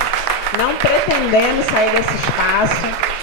não pretendemos sair desse espaço.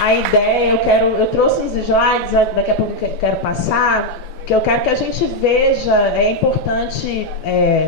A ideia, eu trouxe uns slides, daqui a pouco quero passar, que eu quero que a gente veja, é importante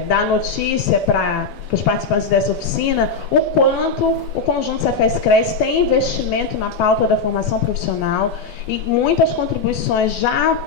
dar notícia para os participantes dessa oficina, o quanto o Conjunto Cefes-Cres tem investimento na pauta da formação profissional e muitas contribuições já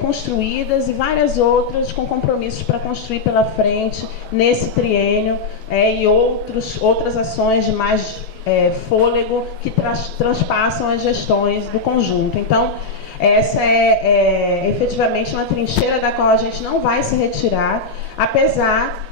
construídas e várias outras com compromissos para construir pela frente nesse triênio e outras ações de mais fôlego que transpassam as gestões do conjunto. Então, essa é efetivamente uma trincheira da qual a gente não vai se retirar, apesar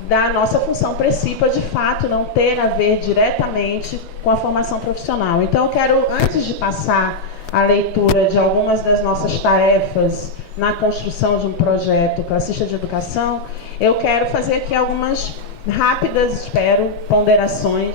da nossa função principal, de fato, não ter a ver diretamente com a formação profissional. Então, eu quero, antes de passar a leitura de algumas das nossas tarefas na construção de um projeto classista de educação, eu quero fazer aqui algumas rápidas, espero, ponderações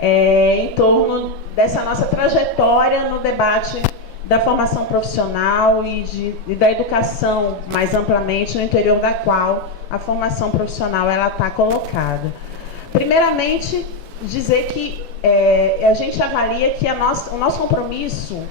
em torno dessa nossa trajetória no debate da formação profissional e da educação mais amplamente, no interior da qual a formação profissional está colocada. Primeiramente, dizer que a gente avalia que o nosso compromisso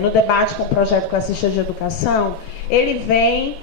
no debate com o projeto classista de educação, ele vem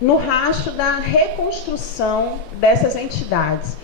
no rastro da reconstrução dessas entidades.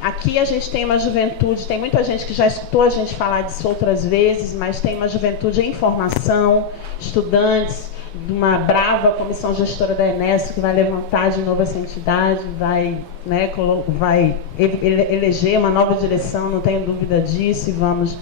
Aqui a gente tem uma juventude, tem muita gente que já escutou a gente falar disso outras vezes, mas tem uma juventude em formação, estudantes de uma brava comissão gestora da Enesco que vai levantar de novo essa entidade, vai eleger uma nova direção, não tenho dúvida disso, e vamos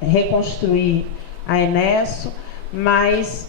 reconstruir a Enesco, mas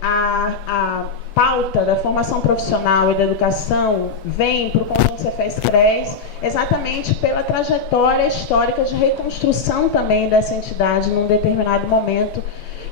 a pauta da formação profissional e da educação vem para o Conjunto Cefes-Cres exatamente pela trajetória histórica de reconstrução também dessa entidade num determinado momento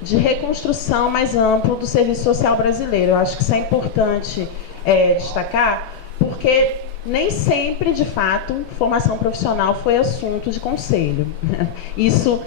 de reconstrução mais ampla do serviço social brasileiro. Eu acho que isso é importante destacar, porque nem sempre, de fato, formação profissional foi assunto de conselho. Isso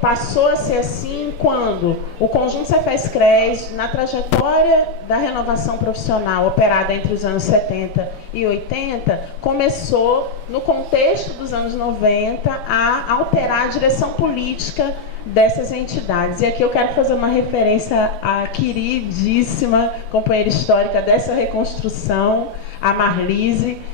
passou a ser assim quando o Conjunto Cefes-Cres, na trajetória da renovação profissional operada entre os anos 70 e 80, começou, no contexto dos anos 90, a alterar a direção política dessas entidades. E aqui eu quero fazer uma referência à queridíssima companheira histórica dessa reconstrução, a Marlise,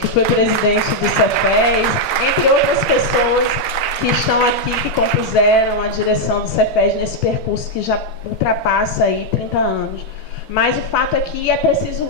que foi presidente do Cefes, entre outras pessoas que estão aqui, que compuseram a direção do Cefes nesse percurso que já ultrapassa aí 30 anos. Mas o fato é que é preciso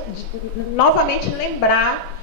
novamente lembrar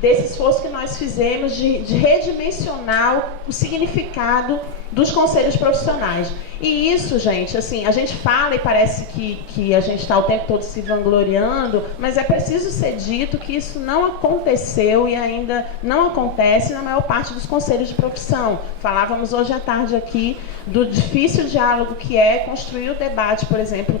desse esforço que nós fizemos de redimensionar o significado dos conselhos profissionais. E isso, gente, assim, a gente fala e parece que a gente está o tempo todo se vangloriando, mas é preciso ser dito que isso não aconteceu e ainda não acontece na maior parte dos conselhos de profissão. Falávamos hoje à tarde aqui do difícil diálogo que é construir o debate, por exemplo,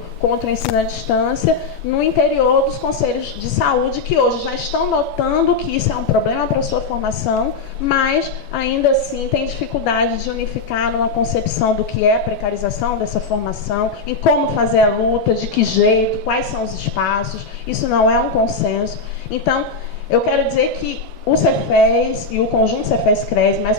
contra o ensino à distância no interior dos conselhos de saúde, que hoje já estão notando que isso é um problema para a sua formação, mas ainda assim tem dificuldade de unificar numa concepção do que é a precarização dessa formação, em como fazer a luta, de que jeito, quais são os espaços. Isso não é um consenso. Então, eu quero dizer que o Cefes e o Conjunto Cefes-Cres, mais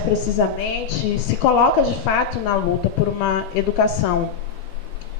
precisamente, se coloca de fato na luta por uma educação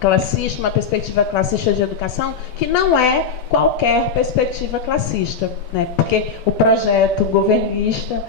classista, uma perspectiva classista de educação, que não é qualquer perspectiva classista, né? Porque o projeto governista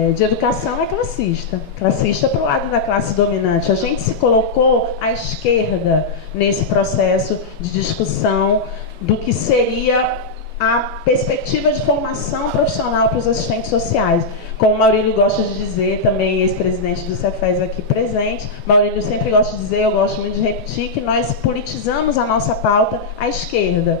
de educação é classista para o lado da classe dominante. A gente se colocou à esquerda nesse processo de discussão do que seria a perspectiva de formação profissional para os assistentes sociais. Como o Maurílio gosta de dizer, também ex-presidente do Cefes aqui presente, Maurílio sempre gosta de dizer, eu gosto muito de repetir, que nós politizamos a nossa pauta à esquerda,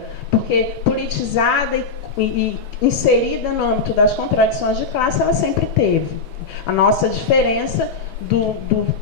porque politizada e inserida no âmbito das contradições de classe, ela sempre teve. A nossa diferença,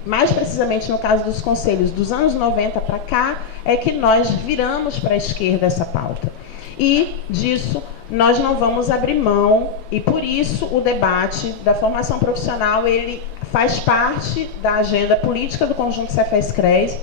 mais precisamente no caso dos conselhos dos anos 90 para cá, é que nós viramos para a esquerda essa pauta. E disso nós não vamos abrir mão, e por isso o debate da formação profissional, ele faz parte da agenda política do conjunto Cefez-CRES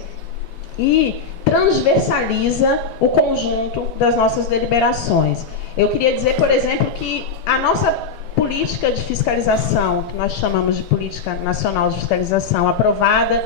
e transversaliza o conjunto das nossas deliberações. Eu queria dizer, por exemplo, que a nossa política de fiscalização, que nós chamamos de Política Nacional de Fiscalização, aprovada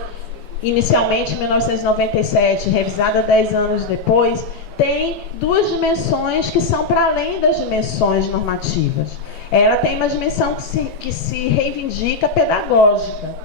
inicialmente em 1997, revisada 10 anos depois, tem duas dimensões que são para além das dimensões normativas. Ela tem uma dimensão que se reivindica pedagógica,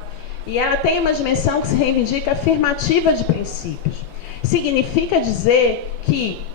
e ela tem uma dimensão que se reivindica afirmativa de princípios. Significa dizer que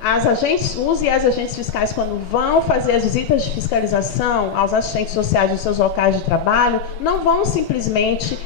os e as agentes fiscais, quando vão fazer as visitas de fiscalização aos assistentes sociais nos seus locais de trabalho, não vão simplesmente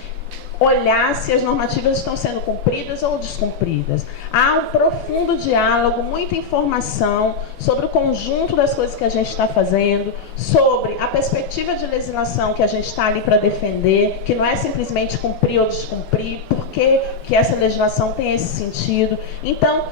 olhar se as normativas estão sendo cumpridas ou descumpridas. Há um profundo diálogo, muita informação sobre o conjunto das coisas que a gente está fazendo, sobre a perspectiva de legislação que a gente está ali para defender, que não é simplesmente cumprir ou descumprir, por que essa legislação tem esse sentido. Então,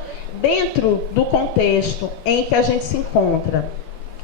dentro do contexto em que a gente se encontra,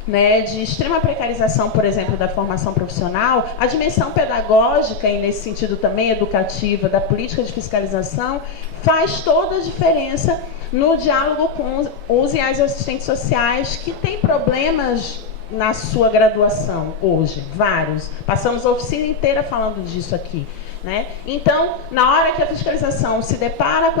né, de extrema precarização, por exemplo, da formação profissional, a dimensão pedagógica, e nesse sentido também educativa, da política de fiscalização, faz toda a diferença no diálogo com os e as assistentes sociais que têm problemas na sua graduação hoje, vários. Passamos a oficina inteira falando disso aqui. Né? Então, na hora que a fiscalização se depara com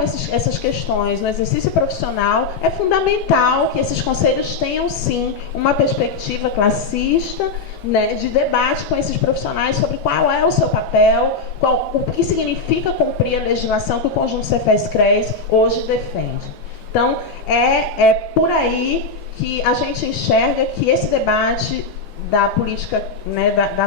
essas questões no exercício profissional, é fundamental que esses conselhos tenham, sim, uma perspectiva classista, né, de debate com esses profissionais sobre qual é o seu papel, o que significa cumprir a legislação que o conjunto Cefez-CRES hoje defende. Então, é por aí que a gente enxerga que esse debate da política, né, da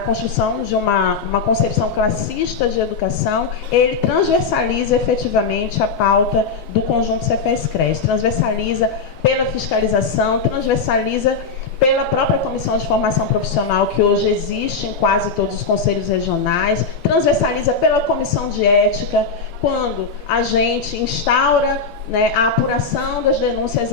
construção de uma concepção classista de educação, ele transversaliza efetivamente a pauta do conjunto Cefez-CRES, transversaliza pela fiscalização, transversaliza pela própria comissão de formação profissional que hoje existe em quase todos os conselhos regionais, transversaliza pela comissão de ética, quando a gente instaura, né, a apuração das denúncias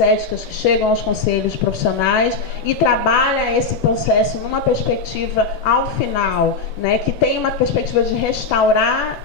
éticas que chegam aos conselhos profissionais e trabalha esse processo numa perspectiva, ao final, né, que tem uma perspectiva de restaurar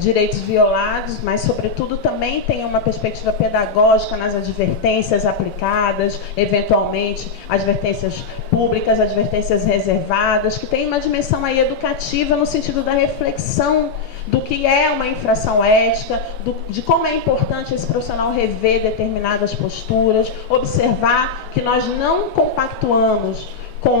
direitos violados, mas, sobretudo, também tem uma perspectiva pedagógica nas advertências aplicadas, eventualmente, advertências públicas, advertências reservadas, que tem uma dimensão aí educativa no sentido da reflexão do que é uma infração ética, de como é importante esse profissional rever determinadas posturas, observar que nós não compactuamos com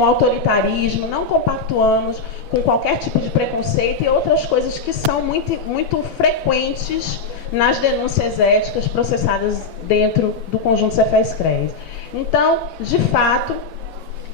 o autoritarismo, não compactuamos com qualquer tipo de preconceito e outras coisas que são muito, muito frequentes nas denúncias éticas processadas dentro do conjunto Cefez-CRES. Então, de fato,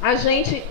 a gente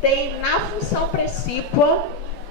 tem na função precípua,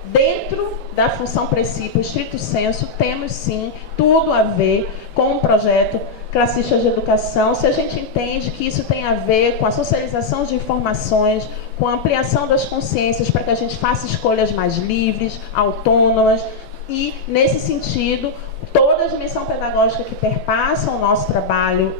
dentro da função princípio estrito sensu, temos sim tudo a ver com o projeto classista de educação, se a gente entende que isso tem a ver com a socialização de informações, com a ampliação das consciências para que a gente faça escolhas mais livres, autônomas, e, nesse sentido, toda a dimensão pedagógica que perpassa o nosso trabalho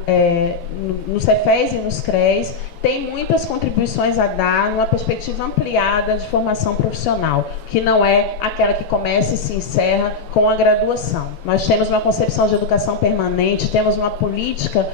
no Cefez e nos CREs tem muitas contribuições a dar numa perspectiva ampliada de formação profissional, que não é aquela que começa e se encerra com a graduação. Nós temos uma concepção de educação permanente, temos uma política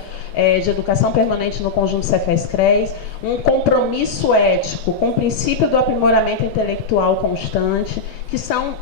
de educação permanente no conjunto Cefez-CREs, um compromisso ético com o princípio do aprimoramento intelectual constante, que são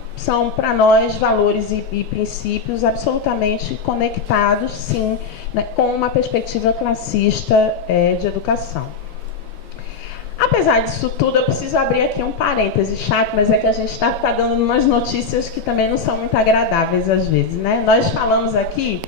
para nós valores e princípios absolutamente conectados, sim, né, com uma perspectiva classista de educação. Apesar disso tudo, eu preciso abrir aqui um parêntese chato, mas é que a gente está dando umas notícias que também não são muito agradáveis às vezes, né? Nós falamos aqui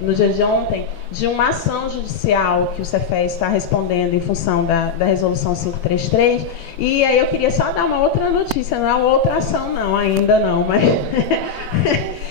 no dia de ontem, de uma ação judicial que o Cefez está respondendo em função da resolução 533, e aí eu queria só dar uma outra notícia, não é uma outra ação não, ainda não, mas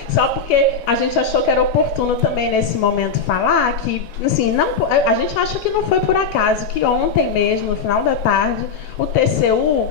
só porque a gente achou que era oportuno também nesse momento falar que, assim, a gente acha que não foi por acaso, que ontem mesmo, no final da tarde, o TCU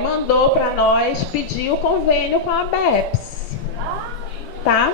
mandou para nós pedir o convênio com a BEPS, tá?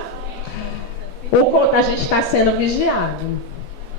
A gente está sendo vigiado.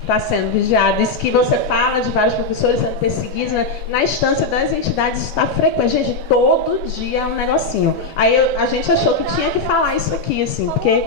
está sendo vigiado. Isso que você fala de vários professores sendo perseguidos, né? Na instância das entidades está frequente. Gente, todo dia é um negocinho. Aí a gente achou que tinha que falar isso aqui, assim, porque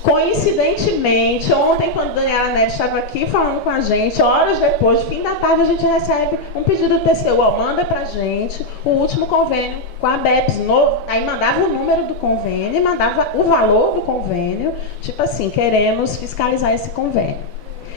coincidentemente, ontem, quando a Daniela Neves estava aqui falando com a gente, horas depois, fim da tarde, a gente recebe um pedido do TCU, manda pra gente o último convênio com a ABEPS, aí mandava o número do convênio, mandava o valor do convênio, tipo assim, queremos fiscalizar esse convênio.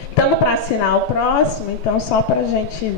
Estamos para assinar o próximo, então só para a gente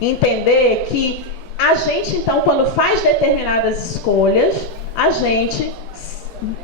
entender que a gente, então, quando faz determinadas escolhas, a gente,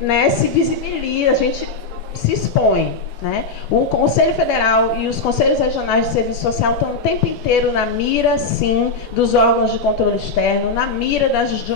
né, se visibiliza, a gente se expõe, né? O Conselho Federal e os Conselhos Regionais de Serviço Social estão o tempo inteiro na mira, sim, dos órgãos de controle externo, na mira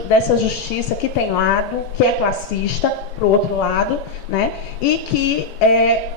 dessa justiça que tem lado, que é classista, para o outro lado, né? E que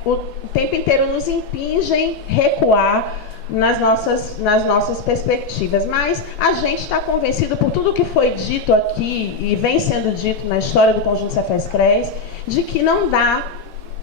o tempo inteiro nos impingem recuar nas nossas perspectivas. Mas a gente está convencido por tudo que foi dito aqui e vem sendo dito na história do Conjunto Cefes-CRES, de que não dá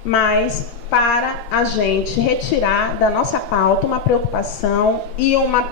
mais para a gente retirar da nossa pauta uma preocupação e uma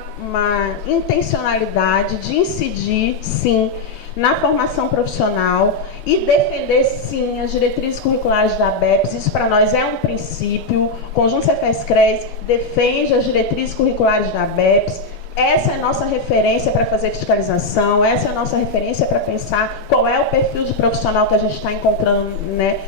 intencionalidade de incidir, sim, na formação profissional e defender, sim, as diretrizes curriculares da ABEPS. Isso, para nós, é um princípio. O Conjunto Cefes-CRES defende as diretrizes curriculares da ABEPS. Essa é a nossa referência para fazer fiscalização, essa é a nossa referência para pensar qual é o perfil de profissional que a gente está encontrando, né,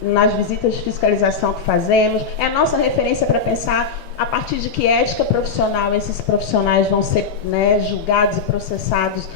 nas visitas de fiscalização que fazemos, é a nossa referência para pensar a partir de que ética profissional esses profissionais vão ser, né, julgados e processados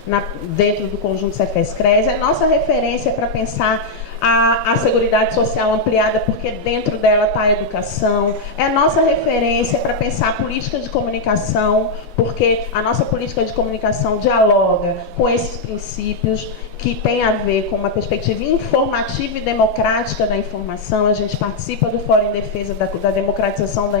dentro do Conjunto Cefes-CRES, é a nossa referência para pensar a Seguridade Social ampliada, porque dentro dela está a educação. É nossa referência para pensar a política de comunicação, porque a nossa política de comunicação dialoga com esses princípios que tem a ver com uma perspectiva informativa e democrática da informação. A gente participa do Fórum em Defesa da Democratização da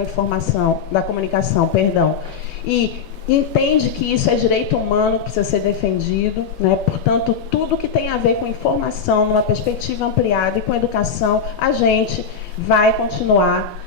Informação, da Comunicação, perdão. E entende que isso é direito humano que precisa ser defendido, né? Portanto, tudo que tem a ver com informação, numa perspectiva ampliada e com educação, a gente vai continuar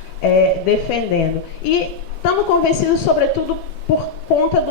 defendendo. E estamos convencidos, sobretudo, por conta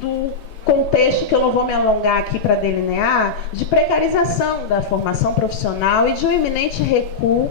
do contexto, que eu não vou me alongar aqui para delinear, de precarização da formação profissional e de um iminente recuo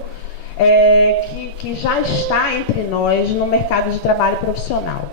que já está entre nós no mercado de trabalho profissional.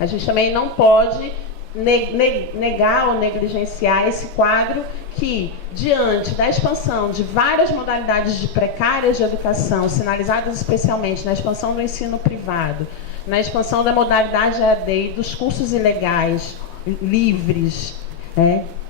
A gente também não pode negar ou negligenciar esse quadro que, diante da expansão de várias modalidades de precárias de educação, sinalizadas especialmente na expansão do ensino privado, na expansão da modalidade EAD e dos cursos ilegais, livres,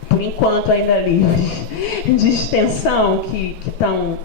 por enquanto ainda livres, de extensão, que estão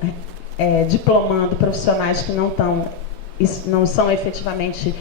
diplomando profissionais que não são efetivamente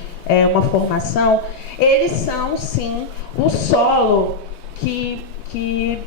uma formação, eles são, sim, o solo que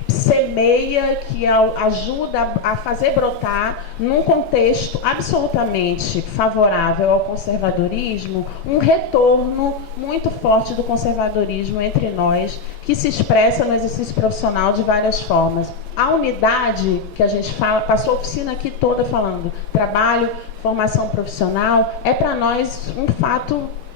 semeia, que ajuda a fazer brotar, num contexto absolutamente favorável ao conservadorismo, um retorno muito forte do conservadorismo entre nós, que se expressa no exercício profissional de várias formas. A unidade que a gente fala, passou a oficina aqui toda falando, trabalho, formação profissional, é para nós um fato,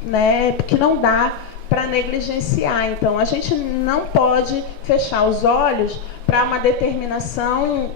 né, que não dá para negligenciar. Então, a gente não pode fechar os olhos para uma determinação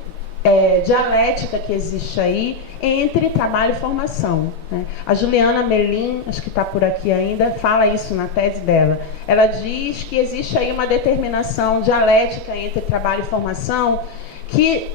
dialética que existe aí entre trabalho e formação, né? A Juliana Merlin, acho que está por aqui ainda, fala isso na tese dela. Ela diz que existe aí uma determinação dialética entre trabalho e formação que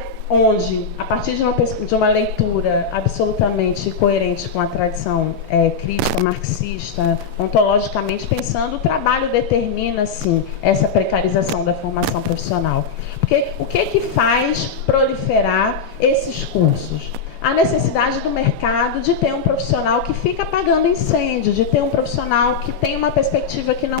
onde, a partir de uma leitura absolutamente coerente com a tradição crítica marxista, ontologicamente pensando, o trabalho determina, sim, essa precarização da formação profissional. Porque o que faz proliferar esses cursos? A necessidade do mercado de ter um profissional que fica apagando incêndio, de ter um profissional que tem uma perspectiva que não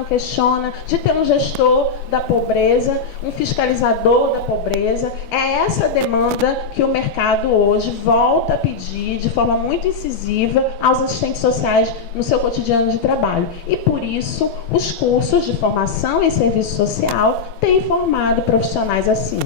questiona, de ter um gestor da pobreza, um fiscalizador da pobreza. É essa demanda que o mercado hoje volta a pedir de forma muito incisiva aos assistentes sociais no seu cotidiano de trabalho. E por isso, os cursos de formação em serviço social têm formado profissionais assim,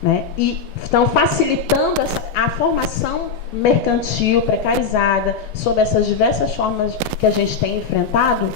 né? E estão facilitando essa a formação mercantil, precarizada, sob essas diversas formas que a gente tem enfrentado,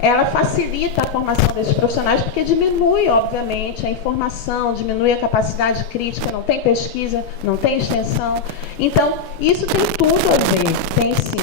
ela facilita a formação desses profissionais, porque diminui, obviamente, a informação, diminui a capacidade crítica, não tem pesquisa, não tem extensão. Então, isso tem tudo a ver, tem sim,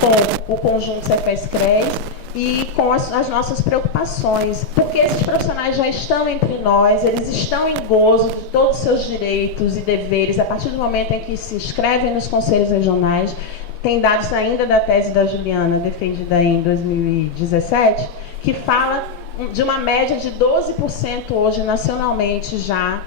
com o conjunto Cefes-CRES e com as nossas preocupações, porque esses profissionais já estão entre nós, eles estão em gozo de todos os seus direitos e deveres a partir do momento em que se inscrevem nos conselhos regionais. Tem dados ainda da tese da Juliana, defendida em 2017, que fala de uma média de 12% hoje nacionalmente já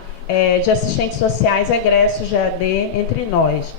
de assistentes sociais egressos de EAD entre nós.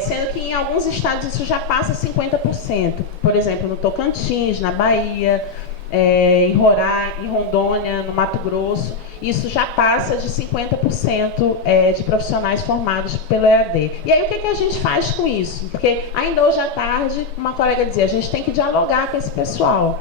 Sendo que em alguns estados isso já passa 50%. Por exemplo, no Tocantins, na Bahia, em Roraima, em Rondônia, no Mato Grosso, isso já passa de 50% de profissionais formados pelo EAD. E aí o que a gente faz com isso? Porque ainda hoje à tarde, uma colega dizia, a gente tem que dialogar com esse pessoal.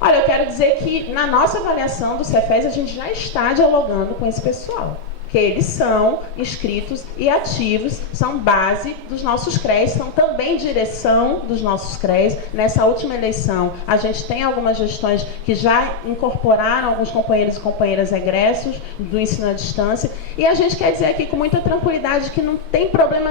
Olha, eu quero dizer que na nossa avaliação do Cefes, a gente já está dialogando com esse pessoal. Que eles são inscritos e ativos, são base dos nossos CREs, são também direção dos nossos CREs. Nessa última eleição, a gente tem algumas gestões que já incorporaram alguns companheiros e companheiras egressos do ensino à distância, e a gente quer dizer aqui com muita tranquilidade que não tem problema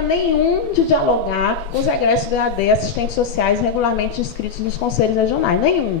nenhum de dialogar com os egressos do EAD, assistentes sociais regularmente inscritos nos conselhos regionais, nenhum.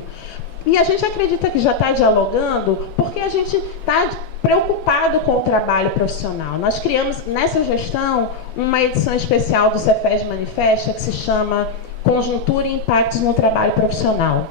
E a gente acredita que já está dialogando porque a gente está preocupado com o trabalho profissional. Nós criamos, nessa gestão, uma edição especial do Cefes Manifesta que se chama Conjuntura e Impactos no Trabalho Profissional.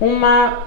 Uma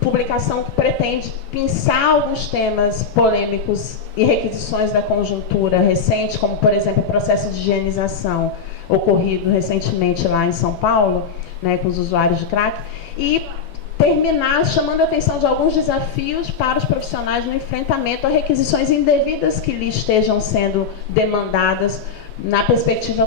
publicação que pretende pensar alguns temas polêmicos e requisições da conjuntura recente, como, por exemplo, o processo de higienização ocorrido recentemente lá em São Paulo, né, com os usuários de crack, e terminar chamando a atenção de alguns desafios para os profissionais no enfrentamento a requisições indevidas que lhe estejam sendo demandadas na perspectiva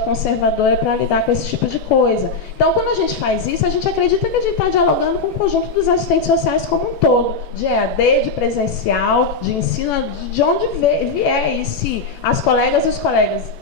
conservadora para lidar com esse tipo de coisa. Então, quando a gente faz isso, a gente acredita que a gente está dialogando com o conjunto dos assistentes sociais como um todo, de EAD, de presencial, de ensino, de onde vier. E se as colegas e os colegas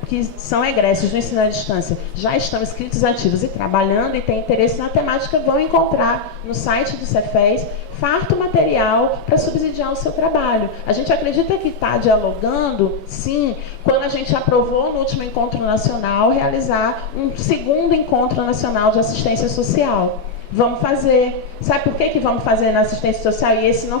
que são egressos do ensino à distância já estão inscritos ativos e trabalhando e têm interesse na temática, vão encontrar no site do Cefes farto material para subsidiar o seu trabalho. A gente acredita que está dialogando, sim, quando a gente aprovou no último encontro nacional realizar um segundo encontro nacional de assistência social. Vamos fazer. Sabe por que vamos fazer na assistência social? E esse não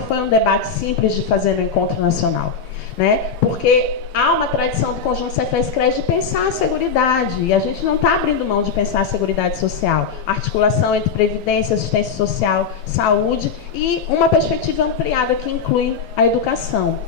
foi um debate simples de fazer no encontro nacional. Né? Porque há uma tradição do conjunto Cefes-CRES de pensar a seguridade, e a gente não está abrindo mão de pensar a seguridade social, articulação entre previdência, assistência social, saúde e uma perspectiva ampliada que inclui a educação.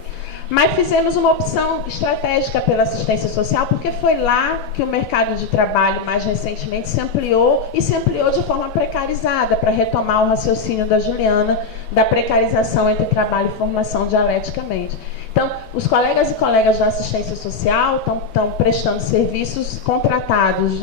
Mas fizemos uma opção estratégica pela assistência social, porque foi lá que o mercado de trabalho, mais recentemente, se ampliou, e se ampliou de forma precarizada, para retomar o raciocínio da Juliana, da precarização entre trabalho e formação dialeticamente. Então, os colegas e colegas da assistência social estão prestando serviços contratados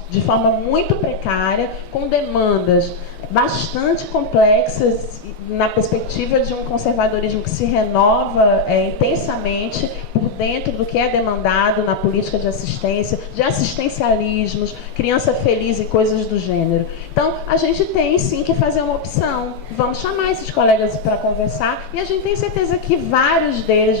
de forma muito precária, com demandas bastante complexas, na perspectiva de um conservadorismo que se renova intensamente por dentro do que é demandado na política de assistência, de assistencialismos, criança feliz e coisas do gênero. Então, a gente tem sim que fazer uma opção. Vamos chamar esses colegas para conversar, e a gente tem certeza que vários deles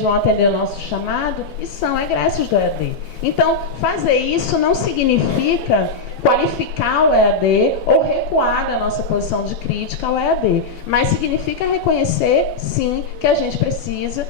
vão atender o nosso chamado e são egressos do EAD. Então, fazer isso não significa qualificar o EAD ou recuar da nossa posição de crítica ao EAD, mas significa reconhecer, sim, que a gente precisa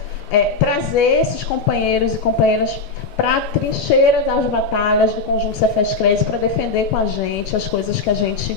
trazer esses companheiros e companheiras para a trincheira das batalhas do conjunto Cefes-CRES para defender com a gente as coisas que a gente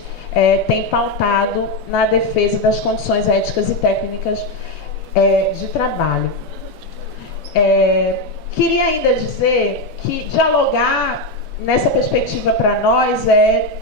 tem pautado na defesa das condições éticas e técnicas de trabalho. Queria ainda dizer que dialogar nessa perspectiva para nós é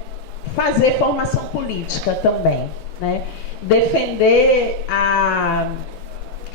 fazer formação política também, né? Defender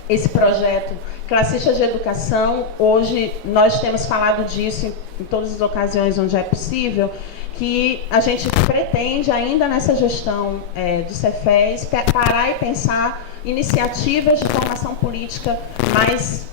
esse projeto Classistas de Educação. Hoje nós temos falado disso em todas as ocasiões onde é possível, que a gente pretende ainda nessa gestão do Cefes parar e pensar iniciativas de formação política mais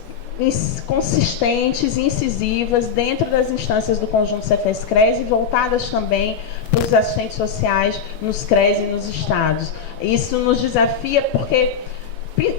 consistentes, incisivas, dentro das instâncias do conjunto Cefes-CRES e voltadas também para os assistentes sociais nos CRES e nos estados. Isso nos desafia porque,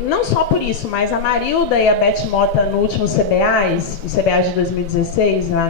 não só por isso, mas a Marilda e a Beth Mota, no último CBAs, o CBAs de 2016, lá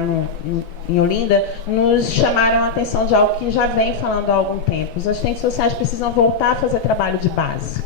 em Olinda, nos chamaram a atenção de algo que já vem falando há algum tempo. Os assistentes sociais precisam voltar a fazer trabalho de base.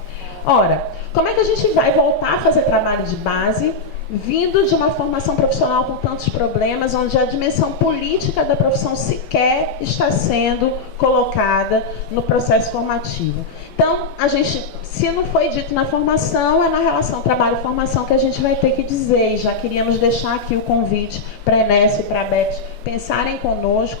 Ora, como é que a gente vai voltar a fazer trabalho de base vindo de uma formação profissional com tantos problemas, onde a dimensão política da profissão sequer está sendo colocada no processo formativo? Então, a gente, se não foi dito na formação, é na relação trabalho-formação que a gente vai ter que dizer. E já queríamos deixar aqui o convite para a Enécia e para a Beth pensarem conosco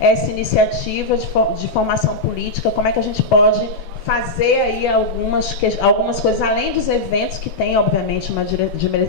essa iniciativa de formação política, como é que a gente pode fazer aí algumas coisas, além dos eventos que tem, obviamente,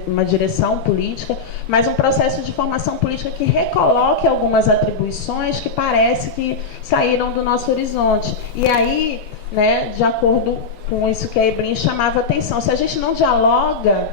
uma direção política, mas um processo de formação política que recoloque algumas atribuições que parece que saíram do nosso horizonte. E aí, né, de acordo com isso que a Eblin chamava atenção, se a gente não dialoga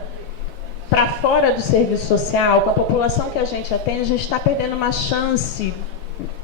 para fora do serviço social, com a população que a gente atende, a gente está perdendo uma chance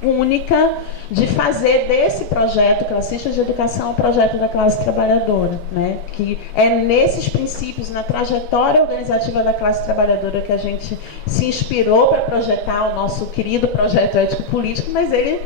única de fazer desse projeto classista de educação um projeto da classe trabalhadora, né? Que é nesses princípios, na trajetória organizativa da classe trabalhadora que a gente se inspirou para projetar o nosso querido projeto ético-político, mas ele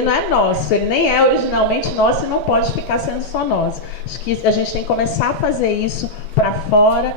não é nosso, ele nem é originalmente nosso e não pode ficar sendo só nosso. Acho que a gente tem que começar a fazer isso para fora,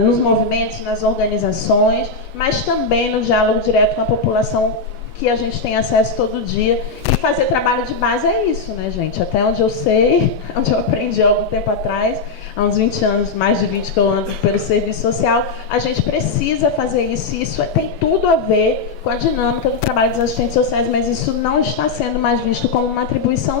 nos movimentos, nas organizações, mas também no diálogo direto com a população que a gente tem acesso todo dia. E fazer trabalho de base é isso, né, gente? Até onde eu sei, onde eu aprendi há algum tempo atrás, há uns 20 anos, mais de 20 que eu ando pelo serviço social, a gente precisa fazer isso, e isso tem tudo a ver com a dinâmica do trabalho dos assistentes sociais, mas isso não está sendo mais visto como uma atribuição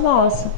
nossa.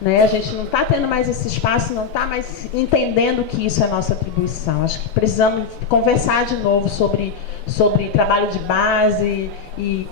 Né? A gente não está tendo mais esse espaço, não está mais entendendo que isso é nossa atribuição. Acho que precisamos conversar de novo sobre trabalho de base e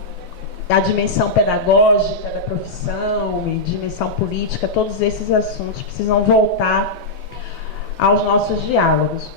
a dimensão pedagógica da profissão e dimensão política. Todos esses assuntos precisam voltar aos nossos diálogos.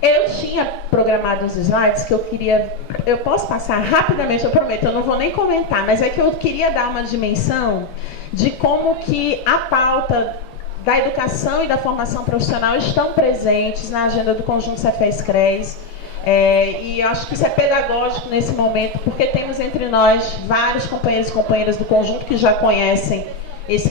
Eu tinha programado uns slides que eu queria... Eu posso passar rapidamente, eu prometo, eu não vou nem comentar, mas é que eu queria dar uma dimensão de como que a pauta da educação e da formação profissional estão presentes na agenda do Conjunto Cefes-CRES. E eu acho que isso é pedagógico nesse momento, porque temos entre nós vários companheiros e companheiras do Conjunto que já conhecem esse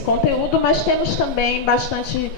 conteúdo, mas temos também bastante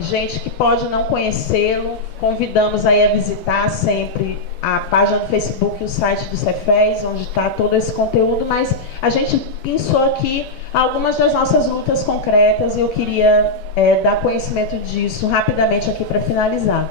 gente que pode não conhecê-lo. Convidamos aí a visitar sempre a página do Facebook e o site do Cefes, onde está todo esse conteúdo, mas a gente pensou aqui algumas das nossas lutas concretas e eu queria dar conhecimento disso rapidamente aqui para finalizar.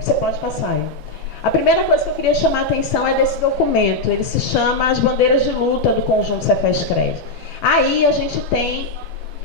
Você pode passar aí. A primeira coisa que eu queria chamar a atenção é desse documento. Ele se chama As Bandeiras de Luta do Conjunto Cefes-CRES. Aí a gente tem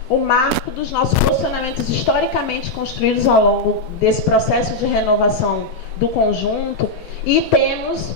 o marco dos nossos posicionamentos historicamente construídos ao longo desse processo de renovação do conjunto, e temos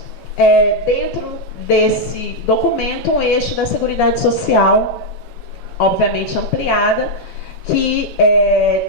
dentro desse documento um eixo da Seguridade Social, obviamente ampliada, que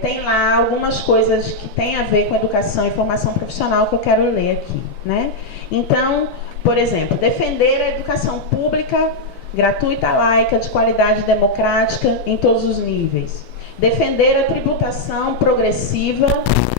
tem lá algumas coisas que têm a ver com educação e formação profissional que eu quero ler aqui, né? Então, por exemplo, defender a educação pública, gratuita, laica, de qualidade democrática em todos os níveis. Defender a tributação progressiva,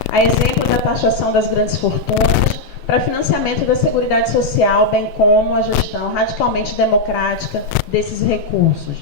a exemplo da taxação das grandes fortunas, para financiamento da Seguridade Social, bem como a gestão radicalmente democrática desses recursos.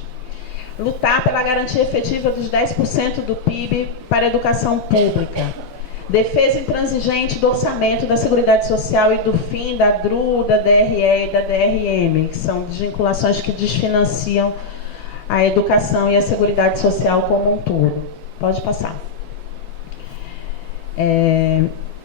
Lutar pela garantia efetiva dos 10% do PIB para a educação pública. Defesa intransigente do orçamento da Seguridade Social e do fim da DRU, da DRE e da DRM, que são desvinculações que desfinanciam a educação e a Seguridade Social como um todo. Pode passar.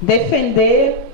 Defender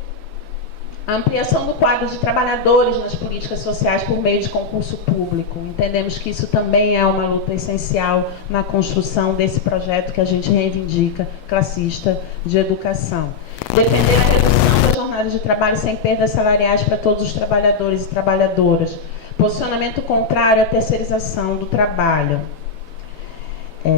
a ampliação do quadro de trabalhadores nas políticas sociais por meio de concurso público. Entendemos que isso também é uma luta essencial na construção desse projeto que a gente reivindica, classista, de educação. Defender a redução da jornada de trabalho sem perdas salariais para todos os trabalhadores e trabalhadoras. Posicionamento contrário à terceirização do trabalho.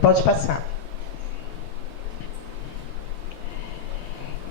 Pode passar.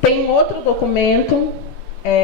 Tem um outro documento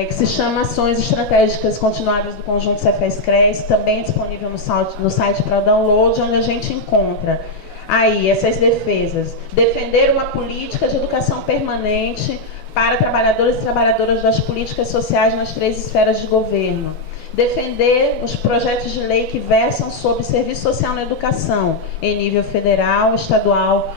que se chama Ações Estratégicas Continuadas do Conjunto Cefes-CRES, também disponível no site para download, onde a gente encontra aí essas defesas. Defender uma política de educação permanente para trabalhadores e trabalhadoras das políticas sociais nas 3 esferas de governo. Defender os projetos de lei que versam sobre serviço social na educação, em nível federal, estadual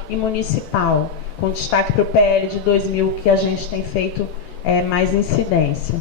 e municipal, com destaque para o PL de 2000, que a gente tem feito mais incidência.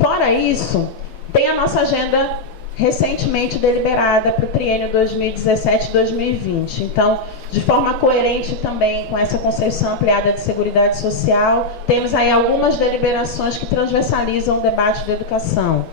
Fora isso, tem a nossa agenda recentemente deliberada para o triênio 2017-2020. Então, de forma coerente também com essa concepção ampliada de Seguridade Social, temos aí algumas deliberações que transversalizam o debate da educação.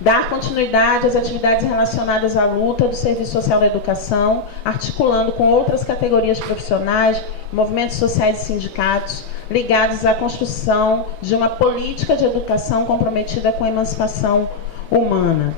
Dar continuidade às atividades relacionadas à luta do serviço social da educação, articulando com outras categorias profissionais, movimentos sociais e sindicatos, ligados à construção de uma política de educação comprometida com a emancipação humana.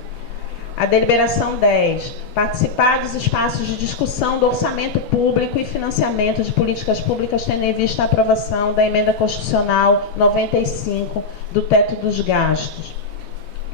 A deliberação 10, participar dos espaços de discussão do orçamento público e financiamento de políticas públicas, tendo em vista a aprovação da emenda constitucional 95 do teto dos gastos.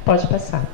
Pode passar.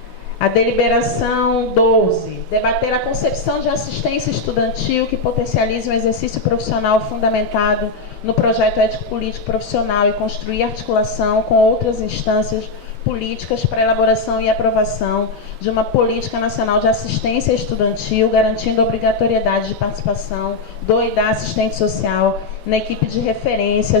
A deliberação 12, debater a concepção de assistência estudantil que potencialize um exercício profissional fundamentado no projeto ético-político profissional e construir articulação com outras instâncias políticas para elaboração e aprovação de uma política nacional de assistência estudantil, garantindo a obrigatoriedade de participação do e da assistente social na equipe de referência,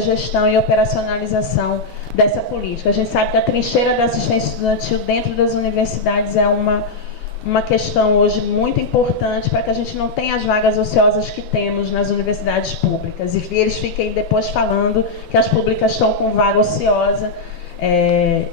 gestão e operacionalização dessa política. A gente sabe que a trincheira da assistência estudantil dentro das universidades é uma questão hoje muito importante para que a gente não tenha as vagas ociosas que temos nas universidades públicas. E eles fiquem depois falando que as públicas estão com vaga ociosa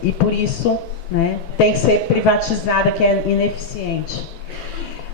e por isso, né, tem que ser privatizada, que é ineficiente.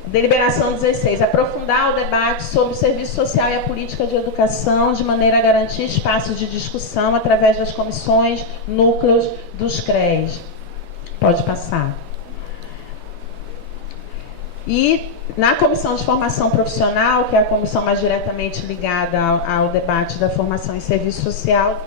Deliberação 16, aprofundar o debate sobre o serviço social e a política de educação de maneira a garantir espaços de discussão através das comissões, núcleos dos CREs. Pode passar. E na Comissão de Formação Profissional, que é a comissão mais diretamente ligada ao debate da formação em serviço social,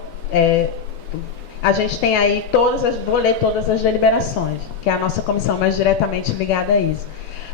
a gente tem aí vou ler todas as deliberações, que é a nossa comissão mais diretamente ligada a isso.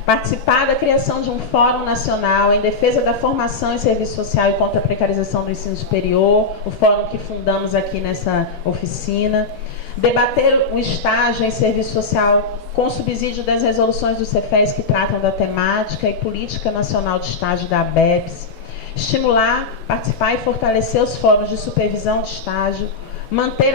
Participar da criação de um fórum nacional em defesa da formação em serviço social e contra a precarização do ensino superior, o fórum que fundamos aqui nessa oficina. Debater o estágio em serviço social com subsídio das resoluções do Cefes que tratam da temática e política nacional de estágio da ABEPS. Estimular, participar e fortalecer os fóruns de supervisão de estágio. Manter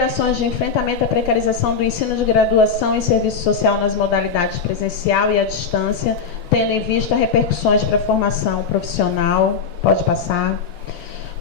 ações de enfrentamento à precarização do ensino de graduação em serviço social nas modalidades presencial e à distância, tendo em vista repercussões para a formação profissional. Pode passar.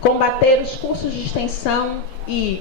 Combater os cursos de extensão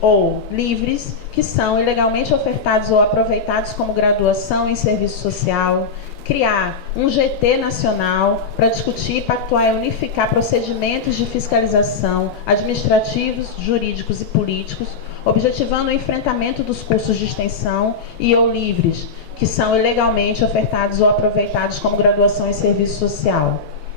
ou livres que são ilegalmente ofertados ou aproveitados como graduação em serviço social. Criar um GT nacional para discutir, pactuar e unificar procedimentos de fiscalização administrativos, jurídicos e políticos, objetivando o enfrentamento dos cursos de extensão ou livres, que são ilegalmente ofertados ou aproveitados como graduação em serviço social.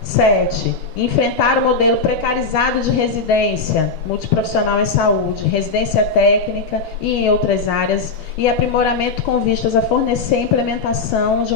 7. Enfrentar o modelo precarizado de residência multiprofissional em saúde, residência técnica e em outras áreas, e aprimoramento com vistas a fornecer a implementação de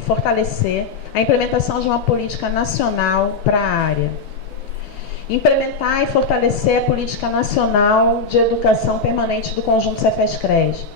fortalecer a implementação de uma política nacional para a área. Implementar e fortalecer a política nacional de educação permanente do conjunto Cefes-CREs.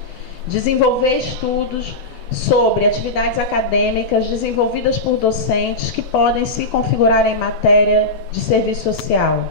Desenvolver estudos sobre atividades acadêmicas desenvolvidas por docentes que podem se configurar em matéria de serviço social.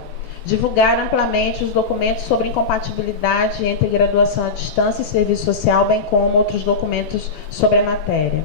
Divulgar amplamente os documentos sobre incompatibilidade entre graduação à distância e serviço social, bem como outros documentos sobre a matéria.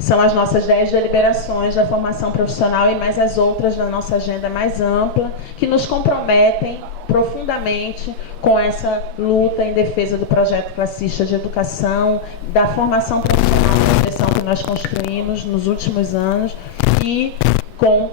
São as nossas 10 deliberações da formação profissional e mais as outras da nossa agenda mais ampla, que nos comprometem profundamente com essa luta em defesa do projeto classista de educação, da formação profissional e profissão que nós construímos nos últimos anos e com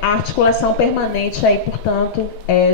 a articulação permanente aí, portanto,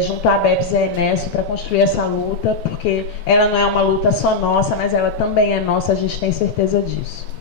junto à ABEPS e à ENESO para construir essa luta, porque ela não é uma luta só nossa, mas ela também é nossa, a gente tem certeza disso.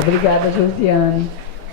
Obrigada, Josiane.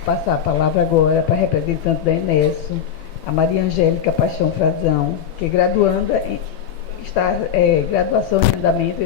passar a palavra agora para a representante da Enesso, a Maria Angélica Paixão Frazão, que é graduanda graduação em andamento,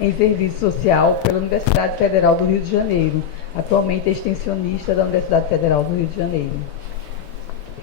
em serviço social pela Universidade Federal do Rio de Janeiro. Atualmente é extensionista da Universidade Federal do Rio de Janeiro.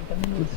30 minutos.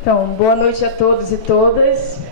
Então, boa noite a todos e todas.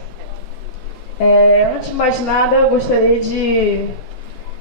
Antes de mais nada, eu gostaria de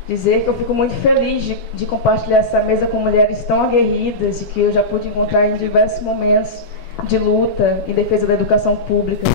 dizer que eu fico muito feliz de compartilhar essa mesa com mulheres tão aguerridas e que eu já pude encontrar em diversos momentos de luta em defesa da educação pública.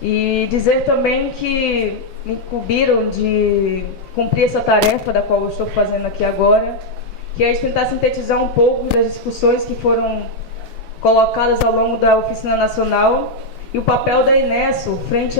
E dizer também que me incumbiram de cumprir essa tarefa da qual eu estou fazendo aqui agora, que é de tentar sintetizar um pouco das discussões que foram colocadas ao longo da Oficina Nacional e o papel da Enesso frente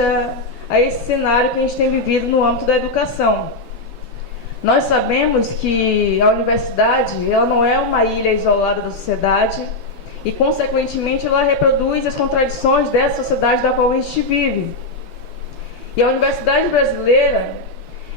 a esse cenário que a gente tem vivido no âmbito da educação. Nós sabemos que a universidade ela não é uma ilha isolada da sociedade e, consequentemente, ela reproduz as contradições dessa sociedade da qual a gente vive. E a universidade brasileira,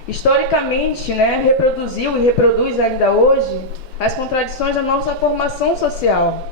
historicamente, reproduziu e reproduz ainda hoje as contradições da nossa formação social.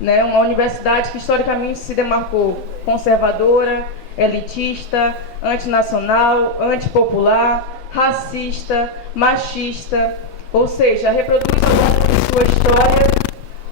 Uma universidade que historicamente se demarcou conservadora, elitista, antinacional, antipopular, racista, machista, ou seja, reproduz ao longo de sua história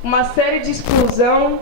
uma série de exclusão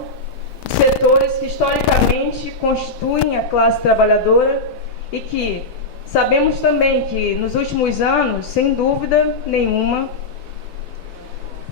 de setores que historicamente constituem a classe trabalhadora e que sabemos também que nos últimos anos, sem dúvida nenhuma,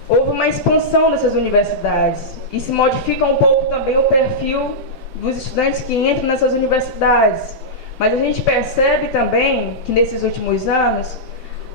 houve uma expansão dessas universidades e se modifica um pouco também o perfil dos estudantes que entram nessas universidades. Mas a gente percebe também que nesses últimos anos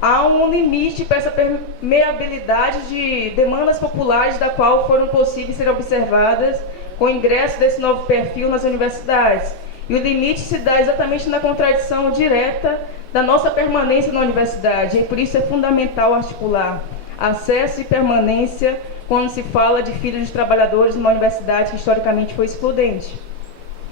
há um limite para essa permeabilidade de demandas populares da qual foram possíveis ser observadas com o ingresso desse novo perfil nas universidades. E o limite se dá exatamente na contradição direta da nossa permanência na universidade. E por isso é fundamental articular acesso e permanência quando se fala de filhos de trabalhadores numa universidade que historicamente foi excludente.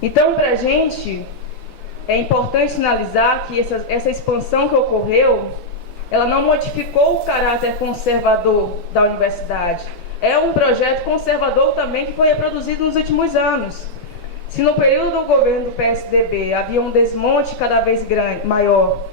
Então, para a gente, é importante sinalizar que essa expansão que ocorreu, ela não modificou o caráter conservador da universidade. É um projeto conservador também que foi reproduzido nos últimos anos. Se no período do governo do PSDB havia um desmonte cada vez maior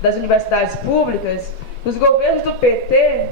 das universidades públicas, nos governos do PT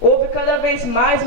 houve cada vez mais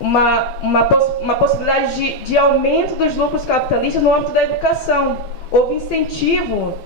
uma possibilidade de aumento dos lucros capitalistas no âmbito da educação. Houve incentivo,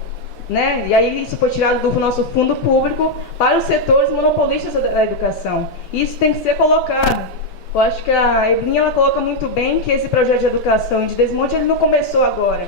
e aí isso foi tirado do nosso fundo público para os setores monopolistas da educação. Isso tem que ser colocado. Eu acho que a Eblinha ela coloca muito bem que esse projeto de educação e de desmonte ele não começou agora.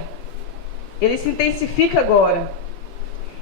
Ele se intensifica agora.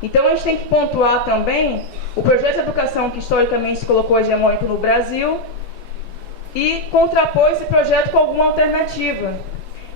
Então a gente tem que pontuar também o projeto de educação que historicamente se colocou hegemônico no Brasil e contrapor esse projeto com alguma alternativa.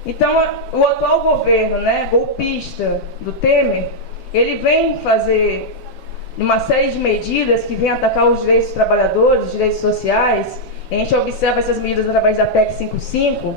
Então, o atual governo, golpista do Temer, ele vem fazer uma série de medidas que vem atacar os direitos dos trabalhadores, os direitos sociais. A gente observa essas medidas através da PEC 55,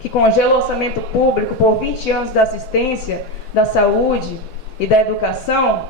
que congela o orçamento público por 20 anos da assistência, da saúde e da educação.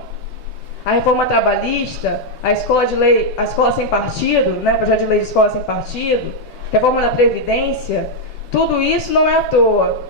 A reforma trabalhista, a escola sem partido, projeto de lei de escola sem partido, reforma da Previdência. Tudo isso não é à toa,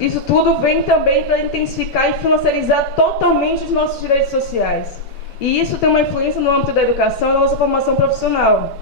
Isso tudo vem também para intensificar e financiarizar totalmente os nossos direitos sociais. E isso tem uma influência no âmbito da educação e da nossa formação profissional.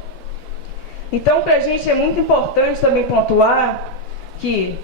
Então, para a gente é muito importante também pontuar que,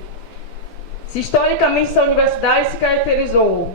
se historicamente essa universidade se caracterizou,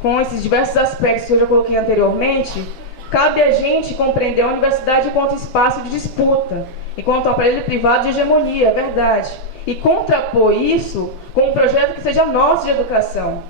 com esses diversos aspectos que eu já coloquei anteriormente, cabe a gente compreender a universidade enquanto espaço de disputa, enquanto aparelho privado de hegemonia, é verdade. E contrapor isso com um projeto que seja nosso de educação.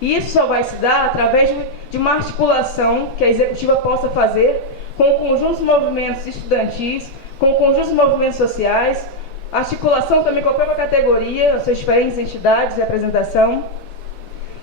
E isso só vai se dar através de uma articulação que a executiva possa fazer com o conjunto de movimentos estudantis, com o conjunto de movimentos sociais, articulação também com a própria categoria, as suas diferentes entidades de representação.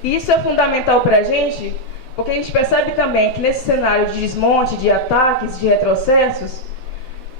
E isso é fundamental para a gente, porque a gente percebe também que nesse cenário de desmonte, de ataques, de retrocessos,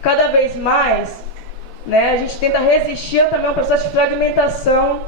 cada vez mais, a gente tenta resistir também a um processo de fragmentação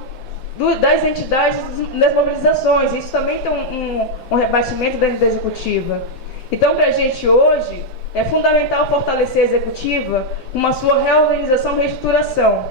das entidades das mobilizações. Isso também tem um rebatimento dentro da executiva. Então, para a gente hoje, é fundamental fortalecer a executiva com uma sua reorganização e reestruturação.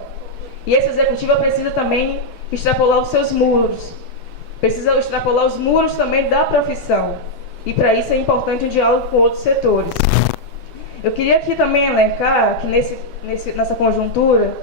E essa executiva precisa também extrapolar os seus muros. Precisa extrapolar os muros também da profissão. E para isso é importante um diálogo com outros setores. Eu queria aqui também elencar que nessa conjuntura,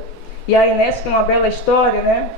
e a Inés tem uma bela história, né?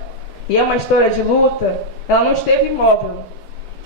E é uma história de luta, ela não esteve imóvel.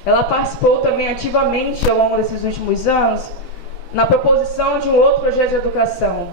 Ela participou também ativamente ao longo desses últimos anos na proposição de um outro projeto de educação,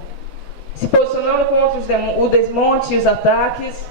se posicionando contra o desmonte e os ataques,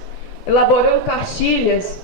elaborando cartilhas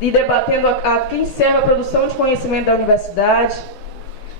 e debatendo a quem serve a produção de conhecimento da universidade,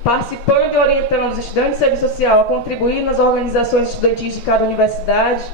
participando e orientando os estudantes de serviço social a contribuir nas organizações estudantis de cada universidade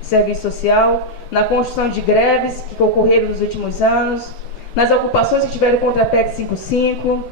de serviço social, na construção de greves que ocorreram nos últimos anos, nas ocupações que tiveram contra a PEC 55.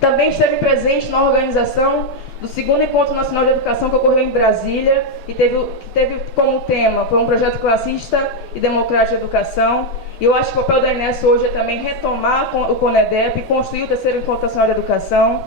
Também esteve presente na organização do segundo Encontro Nacional de Educação que ocorreu em Brasília e que teve como tema um projeto classista e democrático de educação. E eu acho que o papel da Inés hoje é também retomar o CONEDEP e construir o terceiro Encontro Nacional de Educação.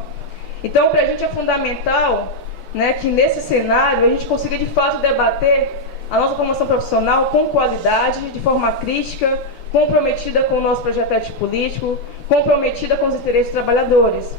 Então, para a gente é fundamental, né, que nesse cenário a gente consiga de fato debater a nossa formação profissional com qualidade, de forma crítica, comprometida com o nosso projeto ético político, comprometida com os interesses dos trabalhadores.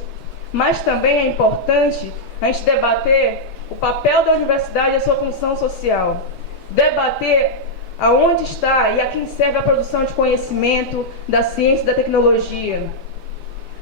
Mas também é importante a gente debater o papel da universidade e a sua função social. Debater aonde está e a quem serve a produção de conhecimento, da ciência e da tecnologia.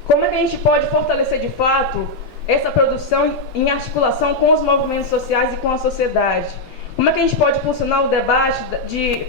Como é que a gente pode fortalecer de fato essa produção em articulação com os movimentos sociais e com a sociedade? Como é que a gente pode funcionar o debate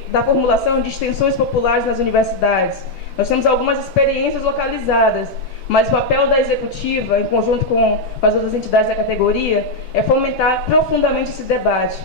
da formulação de extensões populares nas universidades? Nós temos algumas experiências localizadas, mas o papel da executiva, em conjunto com as outras entidades da categoria, é fomentar profundamente esse debate.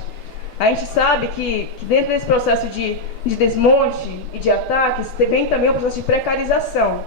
A gente sabe que dentro desse processo de desmonte e de ataques, vem também o processo de precarização.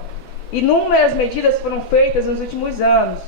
Inúmeras medidas foram feitas nos últimos anos,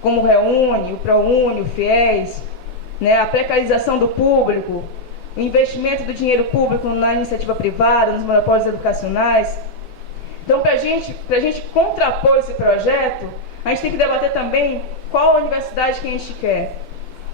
como o REUNE, o ProUni, o FIES, né, a precarização do público, o investimento do dinheiro público na iniciativa privada, nos monopólios educacionais. Então, para a gente contrapor esse projeto, a gente tem que debater também qual a universidade que a gente quer.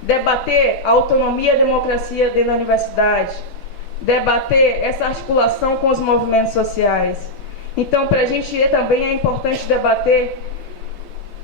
Debater a autonomia e a democracia dentro da universidade. Debater essa articulação com os movimentos sociais. Então, para a gente também é importante debater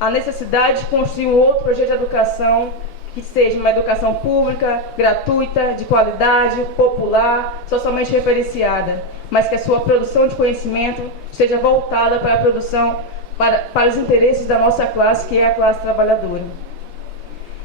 a necessidade de construir um outro projeto de educação que seja uma educação pública, gratuita, de qualidade, popular, socialmente referenciada, mas que a sua produção de conhecimento esteja voltada para a produção, para os interesses da nossa classe, que é a classe trabalhadora.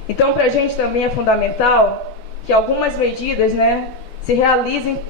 Então, para a gente também é fundamental que algumas medidas, né, se realizem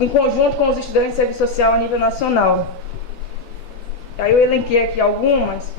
em conjunto com os estudantes de serviço social a nível nacional. Aí eu elenquei aqui algumas,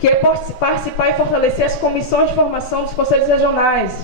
que é participar e fortalecer as comissões de formação dos conselhos regionais,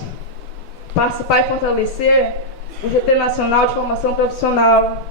participar e fortalecer o GT Nacional de Formação Profissional,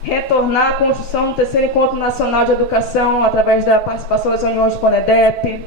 retornar a construção do terceiro Encontro Nacional de Educação através da participação das reuniões do CONEDEP,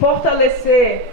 fortalecer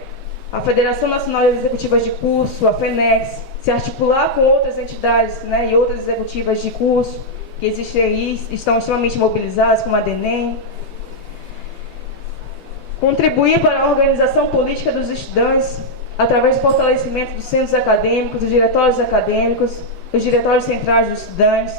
a Federação Nacional de Executivas de Curso, a FENEX, se articular com outras entidades, né, e outras executivas de curso que existem aí, estão extremamente mobilizadas, como a DENEM, contribuir para a organização política dos estudantes através do fortalecimento dos centros acadêmicos, dos diretórios acadêmicos, dos diretórios centrais dos estudantes,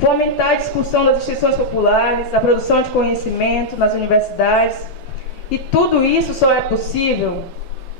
fomentar a discussão das extensões populares, a produção de conhecimento nas universidades, e tudo isso só é possível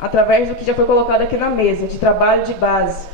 através do que já foi colocado aqui na mesa, de trabalho de base.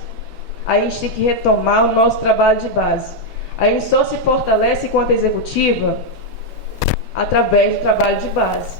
Aí a gente tem que retomar o nosso trabalho de base. A gente só se fortalece enquanto executiva através do trabalho de base,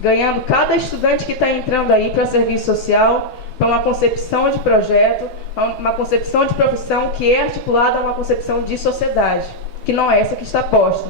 ganhando cada estudante que está entrando aí para serviço social, para uma concepção de projeto, uma concepção de profissão que é articulada a uma concepção de sociedade, que não é essa que está posta.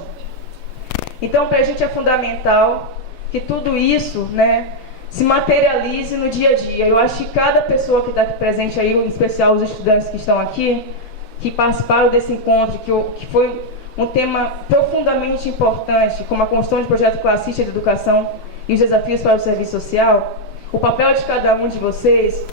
Então, para a gente é fundamental que tudo isso, né, se materialize no dia a dia. Eu acho que cada pessoa que está aqui presente aí, em especial os estudantes que estão aqui, que participaram desse encontro, que foi um tema profundamente importante, como a construção de projeto classista de educação e os desafios para o serviço social, o papel de cada um de vocês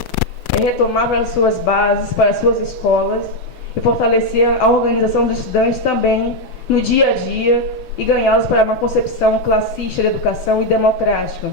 é retomar para as suas bases, para as suas escolas e fortalecer a organização dos estudantes também no dia a dia e ganhá-los para uma concepção classista da educação e democrática,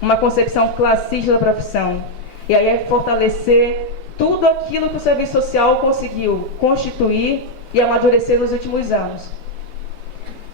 uma concepção classista da profissão. E aí é fortalecer tudo aquilo que o serviço social conseguiu constituir e amadurecer nos últimos anos.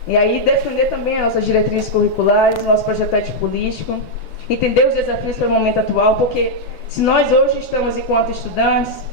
E aí defender também as nossas diretrizes curriculares, nosso projeto ético político, entender os desafios para o momento atual, porque se nós hoje estamos enquanto estudantes,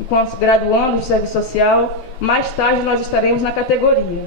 enquanto graduandos de serviço social, mais tarde nós estaremos na categoria.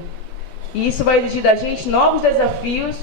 E isso vai exigir da gente novos desafios,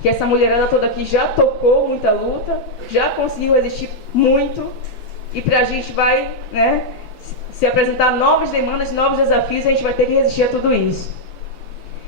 que essa mulherada toda aqui já tocou muita luta, já conseguiu resistir muito, e para a gente vai, né, se apresentar novas demandas, novos desafios, a gente vai ter que resistir a tudo isso.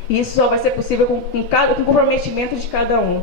E isso só vai ser possível com o comprometimento de cada um.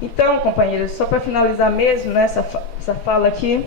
Então, companheiros, só para finalizar mesmo, né, essa fala aqui,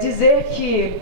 dizer que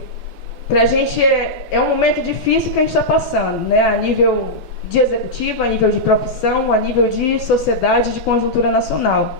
para a gente é um momento difícil que a gente está passando, né, a nível de executivo, a nível de profissão, a nível de sociedade, de conjuntura nacional.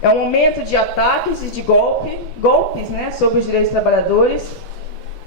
É um momento de ataques e de golpes, né, sobre os direitos dos trabalhadores,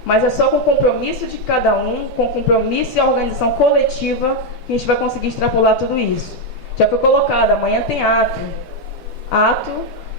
mas é só com o compromisso de cada um, com o compromisso e a organização coletiva, que a gente vai conseguir extrapolar tudo isso. Já foi colocado, amanhã tem ato,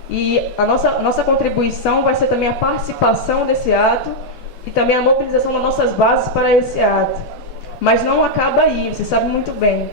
e a nossa contribuição vai ser também a participação desse ato e também a mobilização das nossas bases para esse ato. Mas não acaba aí, vocês sabem muito bem.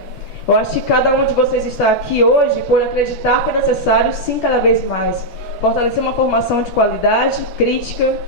Eu acho que cada um de vocês está aqui hoje por acreditar que é necessário, sim, cada vez mais, fortalecer uma formação de qualidade, crítica,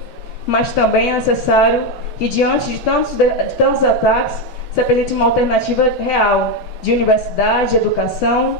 mas também é necessário que, diante de tantos ataques, se apresente uma alternativa real de universidade, de educação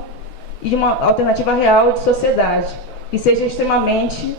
e de uma alternativa real de sociedade, que seja extremamente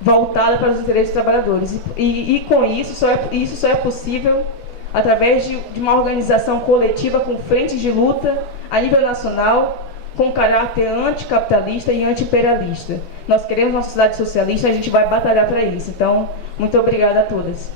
voltada para os interesses dos trabalhadores. E com isso só é possível através de uma organização coletiva com frentes de luta a nível nacional, com caráter anticapitalista e anti-imperialista. Nós queremos uma sociedade socialista, a gente vai batalhar para isso. Então, muito obrigada a todas.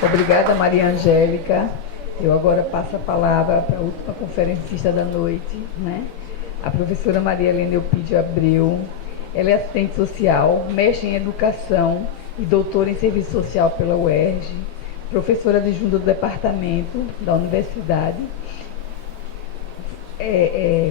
Obrigada, Maria Angélica. Eu agora passo a palavra para a última conferencista da noite, né? A professora Maria Helena Eupídio Abreu. Ela é assistente social, mestre em educação e doutora em serviço social pela UERJ, professora adjunta do departamento da Universidade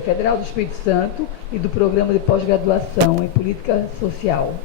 Federal do Espírito Santo e do programa de pós-graduação em política social.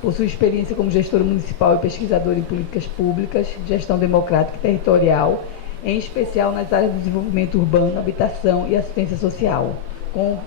Possui experiência como gestora municipal e pesquisadora em políticas públicas, gestão democrática e territorial, em especial nas áreas do desenvolvimento urbano, habitação e assistência social, com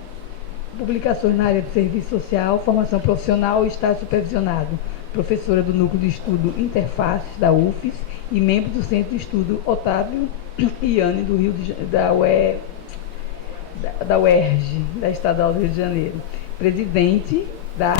publicações na área de serviço social, formação profissional e estágio supervisionado. Professora do Núcleo de Estudo Interfaces da UFES e membro do Centro de Estudo Otávio Iane do da UERJ, da Estadual do Rio de Janeiro. Presidente da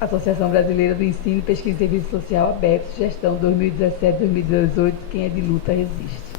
Associação Brasileira do Ensino, Pesquisa e Serviço Social, ABEPS, gestão 2017-2018, quem é de luta resiste.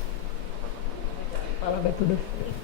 A palavra é toda sua.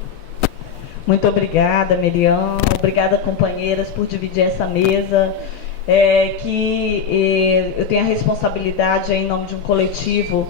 Muito obrigada, Miriam. Obrigada, companheiras, por dividir essa mesa. Eu tenho a responsabilidade, em nome de um coletivo,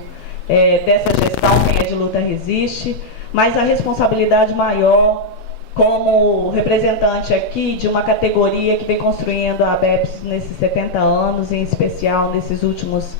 dessa gestão, quem é de luta resiste, mas a responsabilidade maior como representante aqui de uma categoria que vem construindo a ABEPS nesses 70 anos, em especial nesses últimos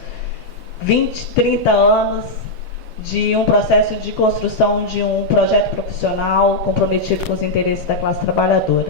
20, 30 anos, de um processo de construção de um projeto profissional comprometido com os interesses da classe trabalhadora.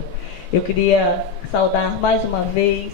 Eu queria saudar mais uma vez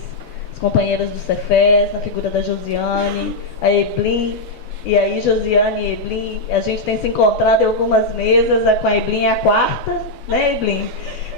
as companheiras do Cefes, na figura da Josiane, a Eblin. E aí, Josiane e Eblin, a gente tem se encontrado em algumas mesas, com a Eblin é a quarta, né, Eblin?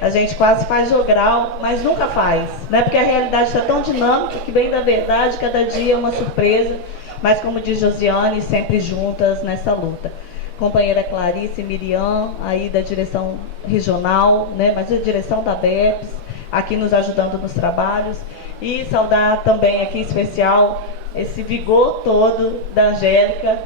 A gente quase faz jogral, mas nunca faz, né? Porque a realidade está tão dinâmica que, bem da verdade, cada dia é uma surpresa. Mas, como diz Josiane, sempre juntas nessa luta. Companheira Clarice e Miriam, aí da direção regional, né, mas a direção da ABEPS, aqui nos ajudando nos trabalhos. E saudar também aqui em especial esse vigor todo da Angélica,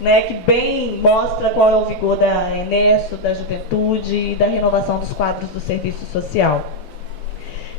né, que bem mostra qual é o vigor da Enesso, da juventude e da renovação dos quadros do serviço social.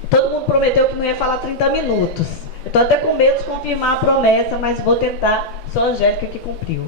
Todo mundo prometeu que não ia falar 30 minutos. Eu estou até com medo de confirmar a promessa, mas vou tentar. Só a Angélica que cumpriu.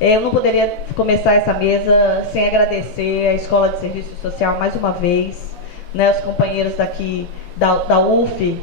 Eu não poderia começar essa mesa sem agradecer à Escola de Serviço Social mais uma vez né, os companheiros daqui da UF,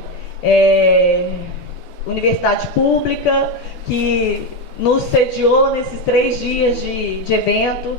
Universidade Pública, que nos sediou nesses 3 dias de evento.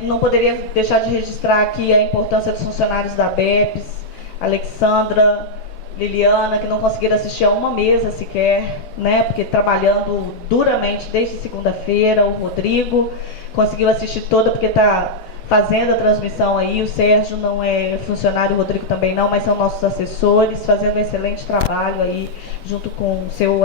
Não poderia deixar de registrar aqui a importância dos funcionários da ABEPS, Alexandra, Liliana, que não conseguiram assistir a uma mesa sequer, né, porque trabalhando duramente desde segunda-feira. O Rodrigo conseguiu assistir toda porque está fazendo a transmissão aí. O Sérgio não é funcionário, o Rodrigo também não, mas são nossos assessores, fazendo um excelente trabalho aí, junto com o seu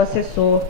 assessor,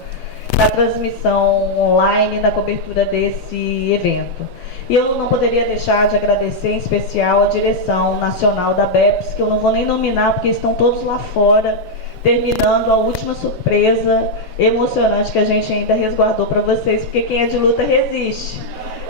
na transmissão online, na cobertura desse evento. E eu não poderia deixar de agradecer em especial a direção nacional da BEPS, que eu não vou nem nominar, porque estão todos lá fora, terminando a última surpresa emocionante que a gente ainda resguardou para vocês, porque quem é de luta resiste.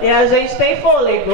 E a gente tem fôlego.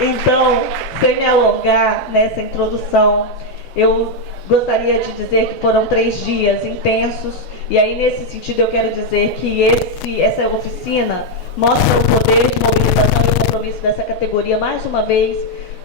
Então, sem me alongar nessa introdução, eu gostaria de dizer que foram 3 dias intensos, e aí nesse sentido eu quero dizer que essa oficina mostra o poder de mobilização e o compromisso dessa categoria, mais uma vez,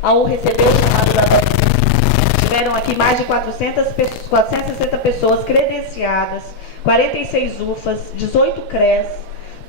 ao receber o chamado da BEPS. Tiveram aqui mais de 460 pessoas credenciadas, 46 UFAs, 18 CREs,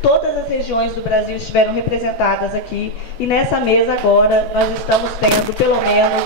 todas as regiões do Brasil estiveram representadas aqui, e nessa mesa agora nós estamos tendo pelo menos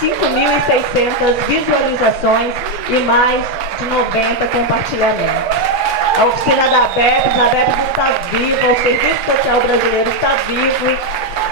5.600 visualizações e mais de 90 compartilhamentos. A oficina da ABEPS está viva, o Serviço Social Brasileiro está vivo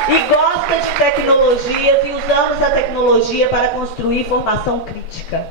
e gosta de tecnologias, e usamos a tecnologia para construir formação crítica.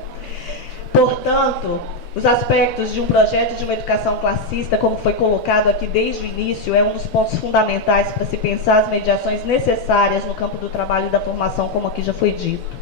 Portanto, os aspectos de um projeto de uma educação classista, como foi colocado aqui desde o início, é um dos pontos fundamentais para se pensar as mediações necessárias no campo do trabalho e da formação, como aqui já foi dito.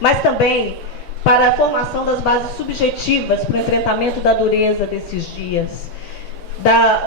Mas também para a formação das bases subjetivas para o enfrentamento da dureza desses dias,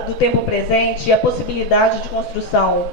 do tempo presente, e a possibilidade de construção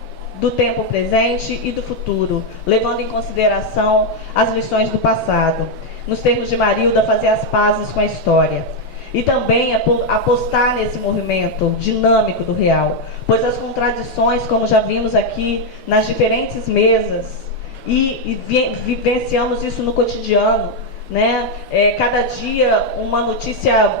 do tempo presente e do futuro, levando em consideração as lições do passado. Nos termos de Marilda, fazer as pazes com a história. E também apostar nesse movimento dinâmico do real, pois as contradições, como já vimos aqui nas diferentes mesas, e vivenciamos isso no cotidiano, né? Cada dia uma notícia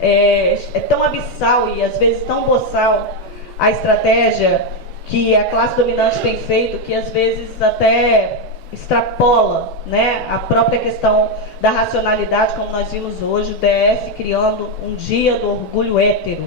é tão abissal e às vezes tão boçal a estratégia que a classe dominante tem feito, que às vezes até extrapola, né, a própria questão da racionalidade, como nós vimos hoje, o DF criando um dia do orgulho hétero,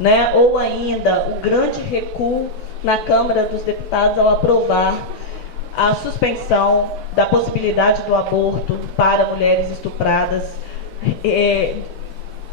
né, ou ainda o grande recuo na Câmara dos Deputados ao aprovar a suspensão da possibilidade do aborto para mulheres estupradas,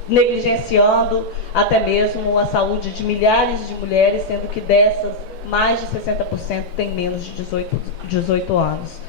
negligenciando até mesmo a saúde de milhares de mulheres, sendo que dessas, mais de 60% têm menos de 18 anos.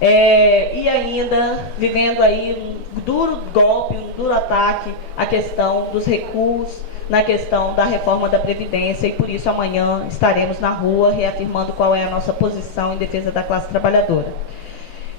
E ainda vivendo aí um duro golpe, um duro ataque à questão dos recuos na questão da reforma da Previdência, e por isso amanhã estaremos na rua reafirmando qual é a nossa posição em defesa da classe trabalhadora.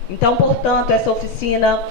Então, portanto, essa oficina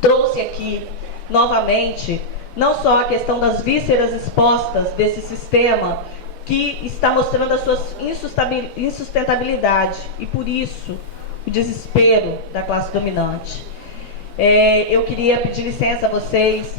trouxe aqui novamente não só a questão das vísceras expostas desse sistema que está mostrando a sua insustentabilidade, e por isso o desespero da classe dominante. Eu queria pedir licença a vocês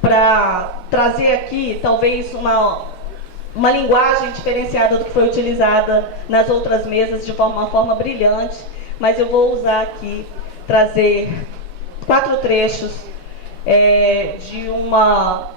para trazer aqui talvez uma linguagem diferenciada do que foi utilizada nas outras mesas de uma forma brilhante, mas eu vou usar aqui, trazer 4 trechos de uma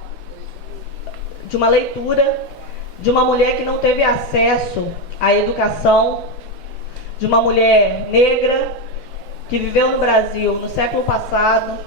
leitura de uma mulher que não teve acesso à educação, de uma mulher negra que viveu no Brasil no século passado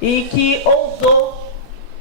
e que ousou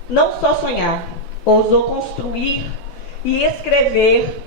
não só sonhar, ousou construir e escrever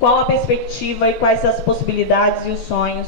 qual a perspectiva e quais as possibilidades e os sonhos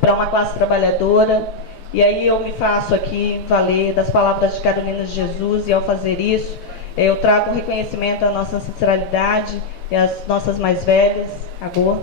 para uma classe trabalhadora. E aí eu me faço aqui valer das palavras de Carolina de Jesus, e ao fazer isso, eu trago um reconhecimento à nossa ancestralidade e às nossas mais velhas, agora.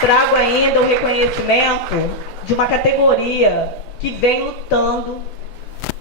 Trago ainda o reconhecimento de uma categoria que vem lutando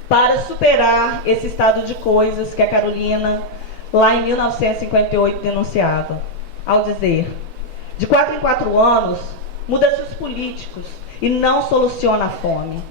para superar esse estado de coisas que a Carolina, lá em 1958, denunciava, ao dizer: De 4 em 4 anos, muda-se os políticos e não soluciona a fome,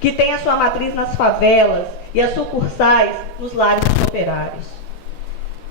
que tem a sua matriz nas favelas e as sucursais nos lares dos operários.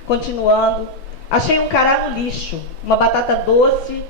Continuando, achei um cará no lixo, uma batata doce,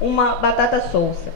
uma batata solsa.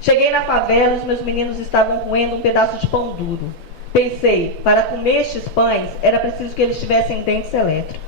Cheguei na favela e os meus meninos estavam roendo um pedaço de pão duro. Pensei, para comer estes pães, era preciso que eles tivessem dentes elétricos.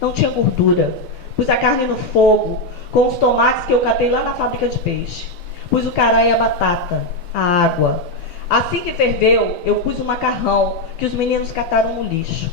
Não tinha gordura. Pus a carne no fogo, com os tomates que eu catei lá na fábrica de peixe. Pus o cará e a batata, a água. Assim que ferveu, eu pus o macarrão, que os meninos cataram no lixo.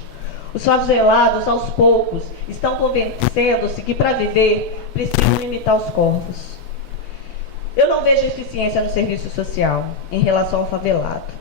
Os favelados, aos poucos, estão convencendo-se que para viver, precisam imitar os corvos. Eu não vejo eficiência no serviço social, em relação ao favelado.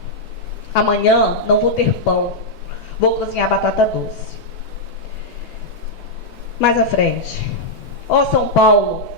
Amanhã não vou ter pão, vou cozinhar batata doce. Mais à frente. Ó São Paulo,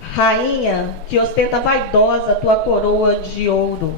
rainha que ostenta vaidosa tua coroa de ouro,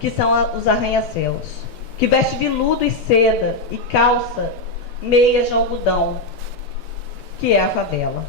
que são os arranha-céus, que veste veludo e seda e calça meias de algodão, que é a favela.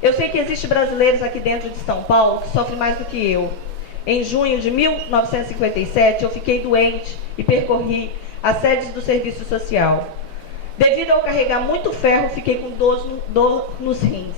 Eu sei que existem brasileiros aqui dentro de São Paulo que sofrem mais do que eu. Em junho de 1957, eu fiquei doente e percorri as sedes do serviço social. Devido ao carregar muito ferro, fiquei com dor nos rins.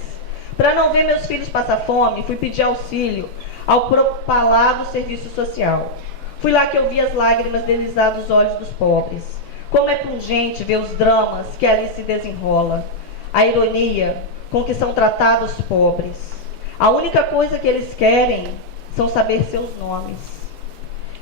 Para não ver meus filhos passar fome, fui pedir auxílio ao propalado serviço social. Fui lá que eu vi as lágrimas deslizar dos olhos dos pobres. Como é pungente ver os dramas que ali se desenrola. A ironia com que são tratados os pobres. A única coisa que eles querem são saber seus nomes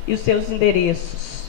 e os seus endereços.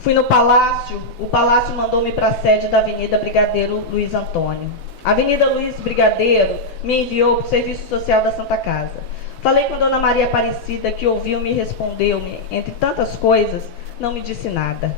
Fui no palácio, o palácio mandou-me para a sede da Avenida Brigadeiro Luiz Antônio. A Avenida Luiz Brigadeiro me enviou para o Serviço Social da Santa Casa. Falei com a Dona Maria Aparecida, que ouviu-me e respondeu-me, entre tantas coisas, não me disse nada.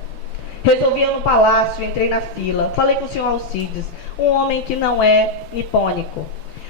Resolvi ir no palácio, entrei na fila. Falei com o senhor Alcides, um homem que não é nipônico,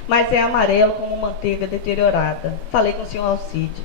mas é amarelo como manteiga deteriorada. Falei com o senhor Alcides.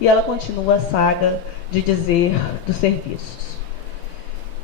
E ela continua a saga de dizer dos serviços.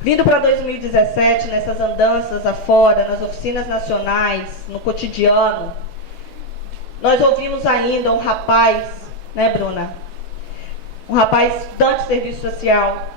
Vindo para 2017, nessas andanças afora, nas oficinas nacionais, no cotidiano, nós ouvimos ainda um rapaz, né, Bruna? Um rapaz estudante de serviço social,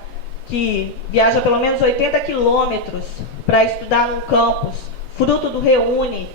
que viaja pelo menos 80 quilômetros para estudar num campus, fruto do Reúne,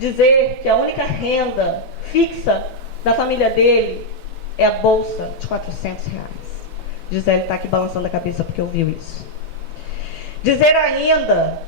dizer que a única renda fixa da família dele é a bolsa de R$400. Gisele está aqui balançando a cabeça porque ouviu isso. Dizer ainda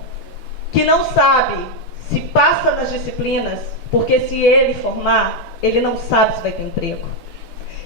que não sabe se passa nas disciplinas, porque se ele formar, ele não sabe se vai ter emprego.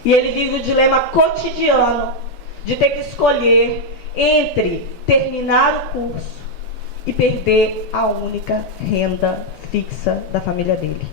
E ele vive o dilema cotidiano de ter que escolher entre terminar o curso e perder a única renda fixa da família dele.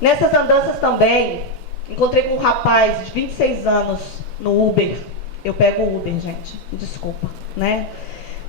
Nessas andanças também, encontrei com um rapaz de 26 anos no Uber. Eu pego o Uber, gente, desculpa, né?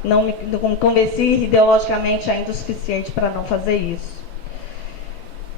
Não me convenci ideologicamente ainda o suficiente para não fazer isso.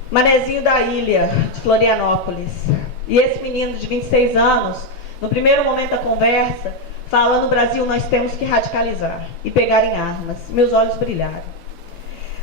Manezinho da Ilha, de Florianópolis. E esse menino de 26 anos, no primeiro momento da conversa, fala: no Brasil nós temos que radicalizar e pegar em armas. Meus olhos brilharam.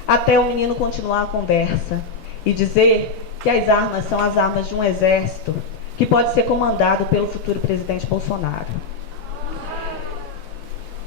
Até o menino continuar a conversa e dizer que as armas são as armas de um exército que pode ser comandado pelo futuro presidente Bolsonaro.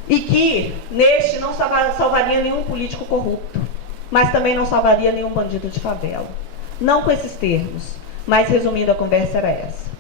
E que neste não salvaria nenhum político corrupto, mas também não salvaria nenhum bandido de favela. Não com esses termos, mas resumindo, a conversa era essa.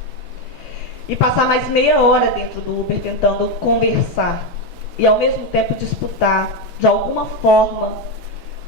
E passar mais meia hora dentro do Uber tentando conversar e ao mesmo tempo disputar, de alguma forma,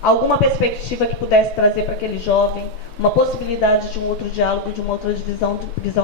alguma perspectiva que pudesse trazer para aquele jovem uma possibilidade de um outro diálogo, de uma outra visão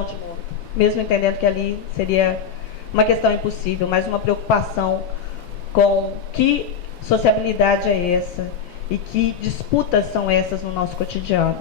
de mundo. Mesmo entendendo que ali seria uma questão impossível, mas uma preocupação com que sociabilidade é essa e que disputas são essas no nosso cotidiano.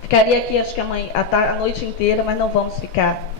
Ficaria aqui, acho que a noite inteira, mas não vamos ficar,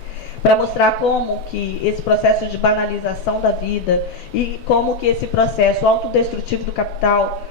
para mostrar como que esse processo de banalização da vida e como que esse processo autodestrutivo do capital,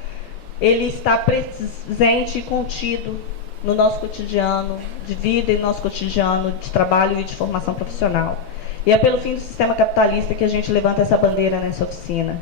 ele está presente e contido no nosso cotidiano de vida e no nosso cotidiano de trabalho e de formação profissional. E é pelo fim do sistema capitalista que a gente levanta essa bandeira nessa oficina.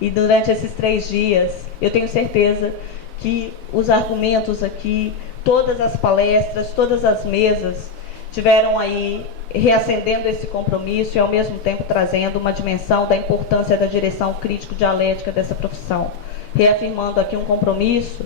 E durante esses 3 dias, eu tenho certeza que os argumentos aqui, todas as palestras, todas as mesas, tiveram aí reacendendo esse compromisso e, ao mesmo tempo, trazendo uma dimensão da importância da direção crítico-dialética dessa profissão. Reafirmando aqui um compromisso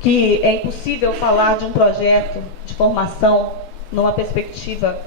que é impossível falar de um projeto de formação numa perspectiva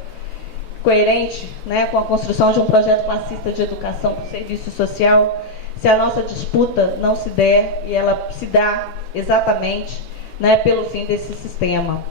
coerente, né, com a construção de um projeto classista de educação para o serviço social, se a nossa disputa não se der, e ela se dá exatamente, né, pelo fim desse sistema.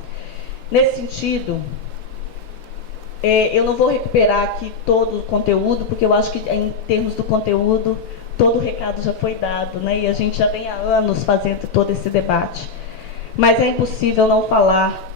Nesse sentido, eu não vou recuperar aqui todo o conteúdo, porque eu acho que, em termos do conteúdo, todo o recado já foi dado, né, e a gente já vem há anos fazendo todo esse debate. Mas é impossível não falar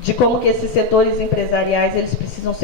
de como que esses setores empresariais eles precisam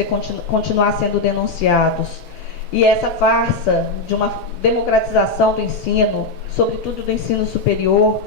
continuar sendo denunciados. E essa farsa de uma democratização do ensino, sobretudo do ensino superior,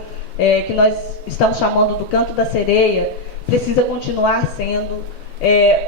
que nós estamos chamando do canto da sereia, precisa continuar sendo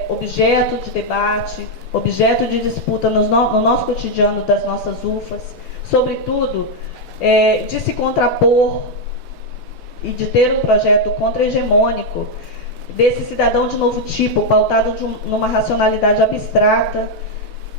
objeto de debate, objeto de disputa no nosso cotidiano das nossas UFAs, sobretudo de se contrapor e de ter um projeto contra-hegemônico desse cidadão de novo tipo, pautado numa racionalidade abstrata,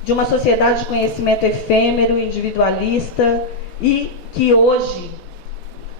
de uma sociedade de conhecimento efêmero, individualista, e que hoje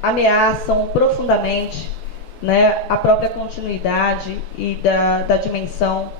ameaçam profundamente, né, a própria continuidade e da dimensão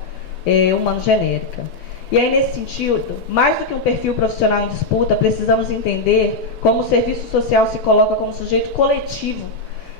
humano-genérica. E aí, nesse sentido, mais do que um perfil profissional em disputa, precisamos entender como o serviço social se coloca como sujeito coletivo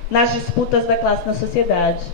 nas disputas da classe na sociedade,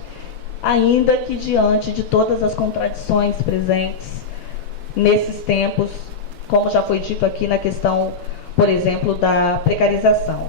ainda que diante de todas as contradições presentes nesses tempos, como já foi dito aqui na questão, por exemplo, da precarização.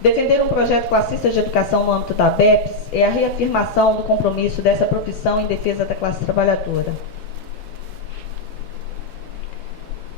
Defender um projeto classista de educação no âmbito da ABEPS é a reafirmação do compromisso dessa profissão em defesa da classe trabalhadora.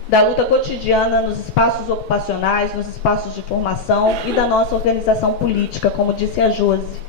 Da luta cotidiana nos espaços ocupacionais, nos espaços de formação e da nossa organização política, como disse a Josi,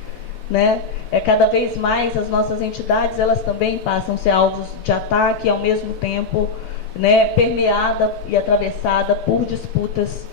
né? Cada vez mais as nossas entidades, elas também passam a ser alvos de ataque e, ao mesmo tempo, né, permeada e atravessada por disputas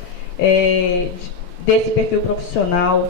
desse perfil profissional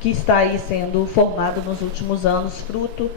que está aí sendo formado nos últimos anos, fruto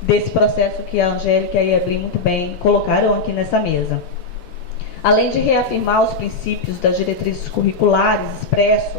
desse processo que a Angélica e a Evelyn muito bem colocaram aqui nessa mesa. Além de reafirmar os princípios das diretrizes curriculares expresso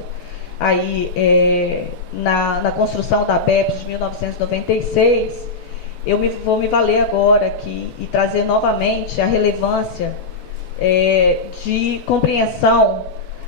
aí na construção da ABEPS de 1996, vou me valer agora aqui e trazer novamente a relevância de compreensão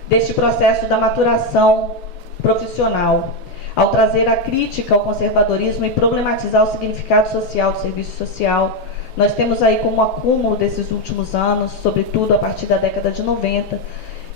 deste processo da maturação profissional, ao trazer a crítica ao conservadorismo e problematizar o significado social do serviço social. Nós temos aí como acúmulo desses últimos anos, sobretudo a partir da década de 90,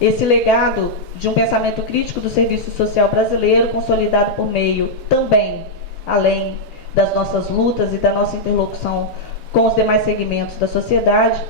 esse legado de um pensamento crítico do serviço social brasileiro, consolidado por meio também, além das nossas lutas e da nossa interlocução com os demais segmentos da sociedade,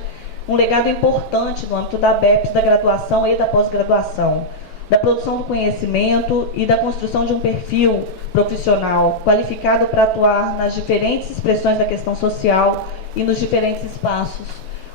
um legado importante no âmbito da ABEPS, da graduação e da pós-graduação, da produção do conhecimento e da construção de um perfil profissional qualificado para atuar nas diferentes expressões da questão social e nos diferentes espaços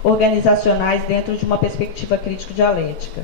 organizacionais dentro de uma perspectiva crítico-dialética.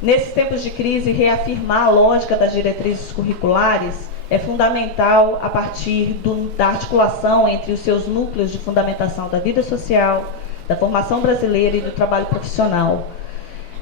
Nesses tempos de crise, reafirmar a lógica das diretrizes curriculares é fundamental a partir da articulação entre os seus núcleos de fundamentação da vida social, da formação brasileira e do trabalho profissional.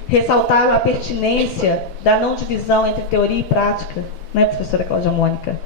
Ressaltar a pertinência da não divisão entre teoria e prática, né, professora Cláudia Mônica?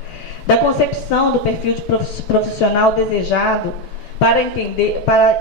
Da concepção do perfil de profissional desejado para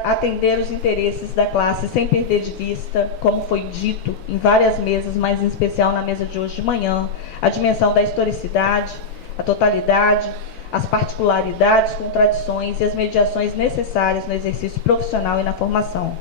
atender os interesses da classe, sem perder de vista, como foi dito em várias mesas, mas em especial na mesa de hoje de manhã, a dimensão da historicidade, a totalidade, as particularidades, contradições e as mediações necessárias no exercício profissional e na formação.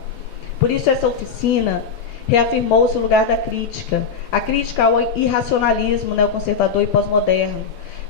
Por isso, essa oficina reafirmou-se o lugar da crítica, a crítica ao irracionalismo neoconservador e pós-moderno,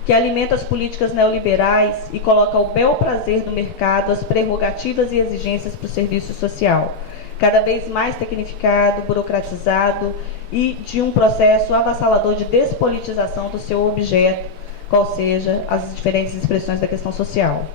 que alimenta as políticas neoliberais e coloca ao bel prazer do mercado as prerrogativas e exigências para o serviço social, cada vez mais tecnificado, burocratizado e de um processo avassalador de despolitização do seu objeto, qual seja as diferentes expressões da questão social.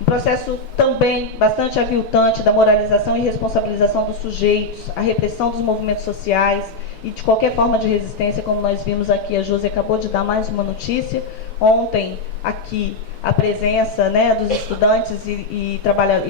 Um processo também bastante aviltante da moralização e responsabilização dos sujeitos, a repressão dos movimentos sociais e de qualquer forma de resistência, como nós vimos aqui, a Josi acabou de dar mais uma notícia. Ontem, aqui, a presença, né, dos estudantes e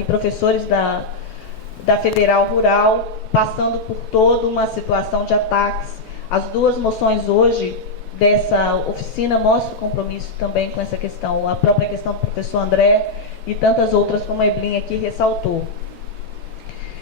professores da Federal Rural, passando por toda uma situação de ataques. As duas moções hoje dessa oficina mostram compromisso também com essa questão, a própria questão do professor André e tantas outras, como a Evelyn aqui ressaltou.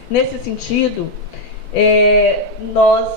Nesse sentido, nós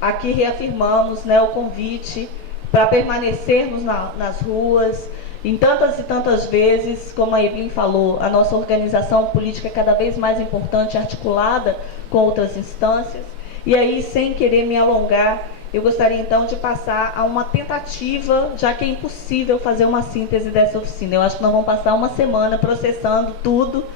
aqui reafirmamos, né, o convite para permanecermos nas ruas. Em tantas e tantas vezes, como a Evelyn falou, a nossa organização política é cada vez mais importante, articulada com outras instâncias. E aí, sem querer me alongar, eu gostaria então de passar a uma tentativa, já que é impossível fazer uma síntese dessa oficina. Eu acho que nós vamos passar uma semana processando tudo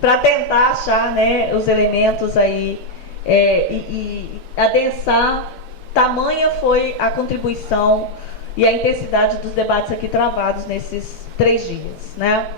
para tentar achar, né, os elementos aí e adensar. Tamanha foi a contribuição e a intensidade dos debates aqui travados nesses 3 dias, né?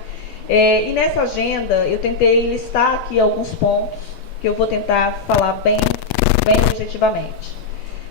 E nessa agenda eu tentei listar aqui alguns pontos que eu vou tentar falar bem objetivamente.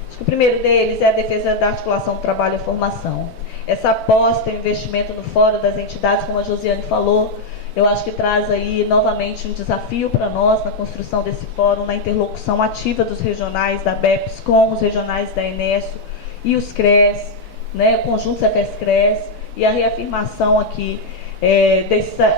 Acho que o primeiro deles é a defesa da articulação do trabalho e formação. Essa aposta e investimento no Fórum das Entidades, como a Josiane falou, eu acho que traz aí novamente um desafio para nós na construção desse fórum, na interlocução ativa dos regionais da BEPS com os regionais da Enesso e os CRES, né, o conjunto CEFES-CRES, e a reafirmação aqui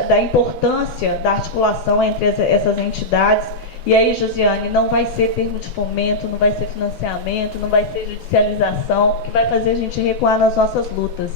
da importância da articulação entre essas entidades. E aí, Josiane, não vai ser termo de fomento, não vai ser financiamento, não vai ser judicialização, que vai fazer a gente recuar nas nossas lutas.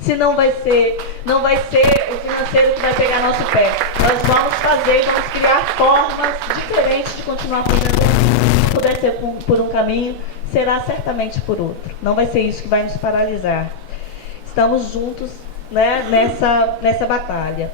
Se não vai ser o financeiro que vai pegar nosso pé. Nós vamos criar formas diferentes de continuar fazendo. Se puder ser por um caminho, será certamente por outro. Não vai ser isso que vai nos paralisar. Estamos juntos, né, nessa batalha.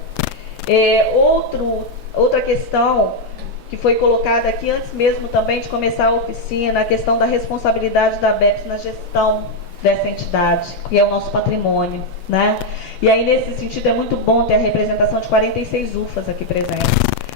Outra questão que foi colocada aqui antes mesmo também de começar a oficina, a questão da responsabilidade da BEPS na gestão dessa entidade, que é o nosso patrimônio, né? E aí, nesse sentido, é muito bom ter a representação de 46 UFAs aqui presentes.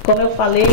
Como eu falei,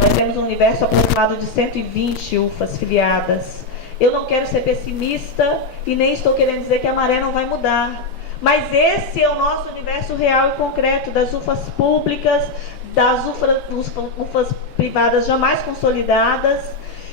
nós temos um universo aproximado de 120 UFAs filiadas. Eu não quero ser pessimista e nem estou querendo dizer que a maré não vai mudar. Mas esse é o nosso universo real e concreto, das UFAs públicas, das UFAs privadas jamais consolidadas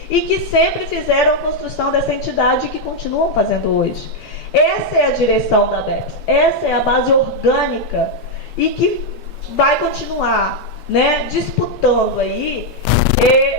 e que sempre fizeram a construção dessa entidade e que continuam fazendo hoje. Essa é a direção da BEPS, essa é a base orgânica e que vai continuar, né, disputando aí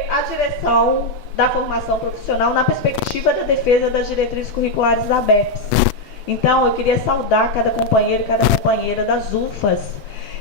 a direção da formação profissional na perspectiva da defesa das diretrizes curriculares da BEPS. Então, eu queria saudar cada companheiro e cada companheira das UFAs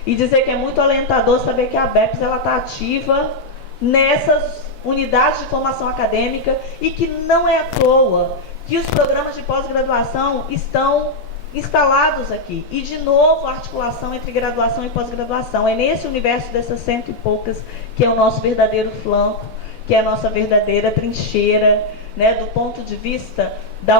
e dizer que é muito alentador saber que a BEPS está ativa nessas unidades de formação acadêmica e que não é à toa que os programas de pós-graduação estão instalados aqui. E, de novo, a articulação entre graduação e pós-graduação. É nesse universo dessas 100 e poucas que é o nosso verdadeiro flanco, que é a nossa verdadeira trincheira, né, do ponto de vista da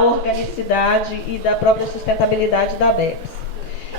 organicidade e da própria sustentabilidade da BEPS.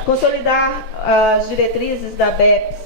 Consolidar as diretrizes da BEPS,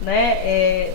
né,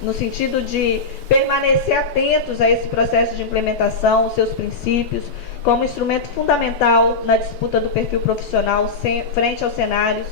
no sentido de permanecer atentos a esse processo de implementação, os seus princípios, como instrumento fundamental na disputa do perfil profissional frente aos cenários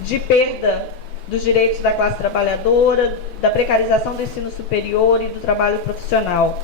de perda dos direitos da classe trabalhadora, da precarização do ensino superior e do trabalho profissional.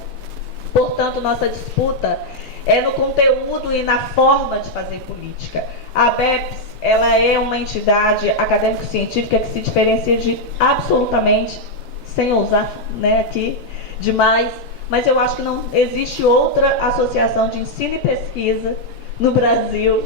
Portanto, nossa disputa é no conteúdo e na forma de fazer política. A BEPS, ela é uma entidade acadêmico-científica que se diferencia de absolutamente, sem ousar, né, aqui, demais, mas eu acho que não existe outra associação de ensino e pesquisa no Brasil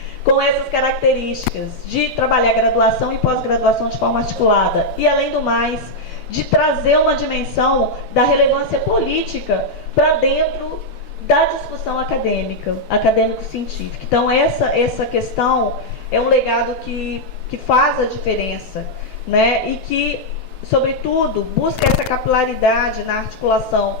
com essas características de trabalhar graduação e pós-graduação de forma articulada e, além do mais, de trazer uma dimensão da relevância política para dentro da discussão acadêmica, acadêmico-científica. Então, essa questão é um legado que faz a diferença, né? E que, sobretudo, busca essa capilaridade na articulação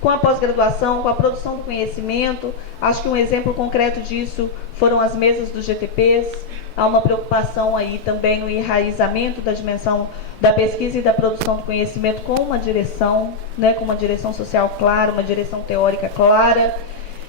com a pós-graduação, com a produção do conhecimento. Acho que um exemplo concreto disso foram as mesas dos GTPs, há uma preocupação aí também no enraizamento da dimensão da pesquisa e da produção do conhecimento com uma direção, né, com uma direção social clara, uma direção teórica clara,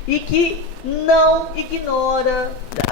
e que não ignora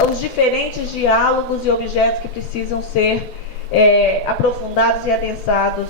os diferentes diálogos e objetos que precisam ser aprofundados e adensados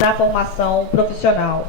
na formação profissional.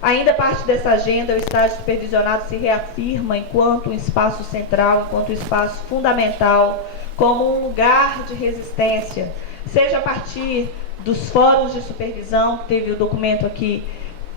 Ainda parte dessa agenda, o estágio supervisionado se reafirma enquanto um espaço central, enquanto um espaço fundamental, como um lugar de resistência, seja a partir dos fóruns de supervisão, que teve o documento aqui,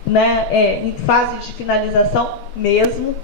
né, em fase de finalização mesmo,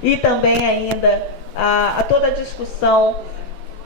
e também ainda a toda a discussão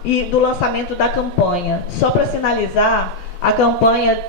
e do lançamento da campanha. Só para sinalizar, a campanha,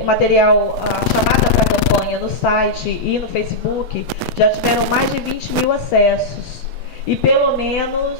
o material, a chamada para a campanha no site e no Facebook já tiveram mais de 20 mil acessos e pelo menos,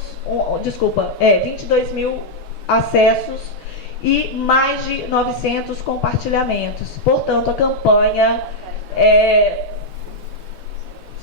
22 mil acessos e mais de 900 compartilhamentos. Portanto, a campanha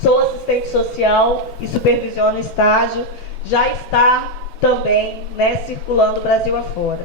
Sou Assistente Social e Supervisiono Estágio já está também, né, circulando Brasil afora.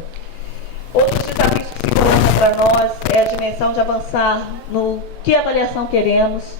Outros desafios que se colocam para nós é a dimensão de avançar no que avaliação queremos.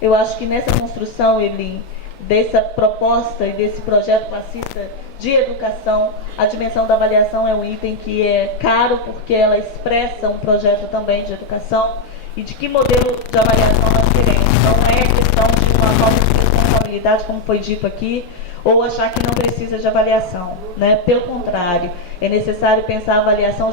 Eu acho que nessa construção, Evelyn, dessa proposta e desse projeto classista de educação, a dimensão da avaliação é um item que é caro porque ela expressa um projeto também de educação e de que modelo de avaliação nós queremos. Não é questão de uma falta de responsabilidade, como foi dito aqui, ou achar que não precisa de avaliação, né? Pelo contrário, é necessário pensar a avaliação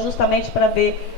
justamente para ver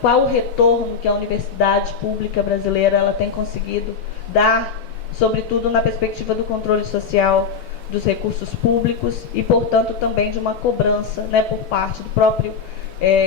qual o retorno que a universidade pública brasileira ela tem conseguido dar, sobretudo na perspectiva do controle social dos recursos públicos e, portanto, também de uma cobrança, né, por parte do próprio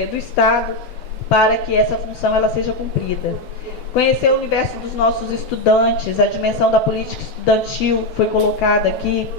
do Estado para que essa função ela seja cumprida. Conhecer o universo dos nossos estudantes, a dimensão da política estudantil foi colocada aqui.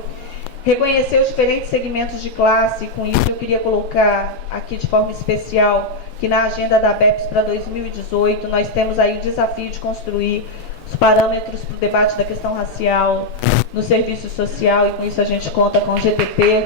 Reconhecer os diferentes segmentos de classe, com isso eu queria colocar aqui de forma especial que na agenda da ABEPS para 2018 nós temos aí o desafio de construir os parâmetros para o debate da questão racial no serviço social e com isso a gente conta com o GTP,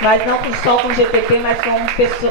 mas não só com o GTP, mas com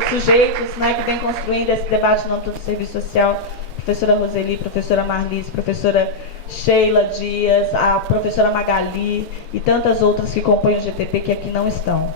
sujeitos, né, que vêm construindo esse debate no âmbito do serviço social, professora Roseli, professora Marlise, professora Sheila Dias, a professora Magali e tantas outras que compõem o GTP que aqui não estão.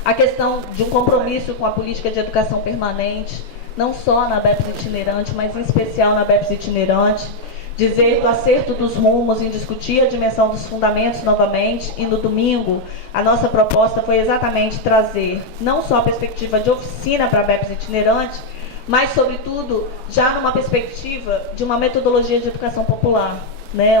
A questão de um compromisso com a política de educação permanente, não só na ABEPS itinerante, mas em especial na ABEPS itinerante, dizer do acerto dos rumos em discutir a dimensão dos fundamentos novamente, e no domingo a nossa proposta foi exatamente trazer não só a perspectiva de oficina para a ABEPS itinerante, mas, sobretudo, já numa perspectiva de uma metodologia de educação popular, né,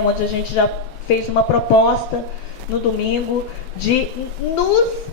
onde a gente já fez uma proposta no domingo de nos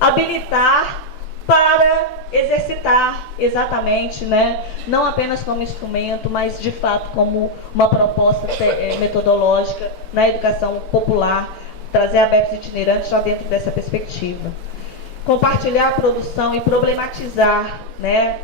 habilitar para exercitar exatamente, né, não apenas como instrumento, mas de fato como uma proposta metodológica na educação popular, trazer a ABEPS itinerante já dentro dessa perspectiva. Compartilhar a produção e problematizar, né,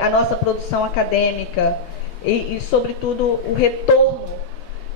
a nossa produção acadêmica e, sobretudo, o retorno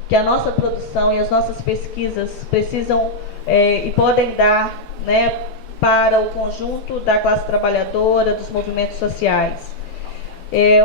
que a nossa produção e as nossas pesquisas precisam e podem dar, né, para o conjunto da classe trabalhadora, dos movimentos sociais.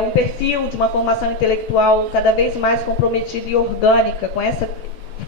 Um perfil de uma formação intelectual cada vez mais comprometida e orgânica com essa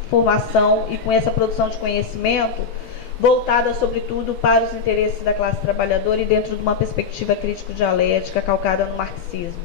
formação e com essa produção de conhecimento, voltada, sobretudo, para os interesses da classe trabalhadora e dentro de uma perspectiva crítico-dialética calcada no marxismo.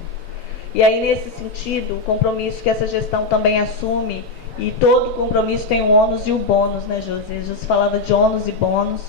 E aí, nesse sentido, o compromisso que essa gestão também assume, e todo compromisso tem o ônus e o bônus, né, José? Jesus falava de ônus e bônus.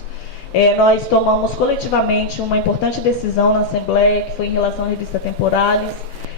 Nós tomamos coletivamente uma importante decisão na Assembleia, que foi em relação à revista Temporales,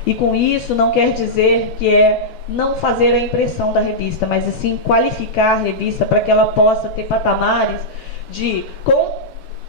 e com isso não quer dizer que não fazer a impressão da revista, mas sim qualificar a revista para que ela possa ter patamares de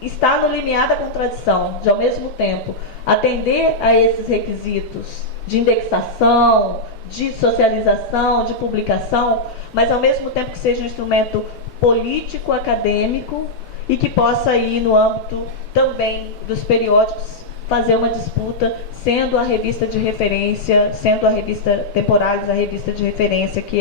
estar no limiar da contradição, de ao mesmo tempo atender a esses requisitos de indexação, de socialização, de publicação, mas ao mesmo tempo que seja um instrumento político, acadêmico e que possa ir no âmbito também dos periódicos fazer uma disputa, sendo a revista de referência, sendo a revista Temporales a revista de referência que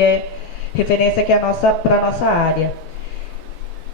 é para a nossa área.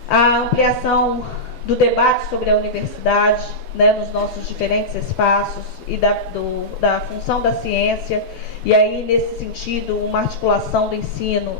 A ampliação do debate sobre a universidade, né, nos nossos diferentes espaços e da função da ciência. E aí, nesse sentido, uma articulação do ensino,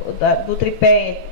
do tripé,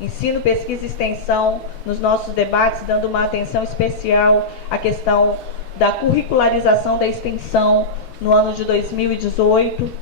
ensino, pesquisa e extensão nos nossos debates, dando uma atenção especial à questão da curricularização da extensão no ano de 2018.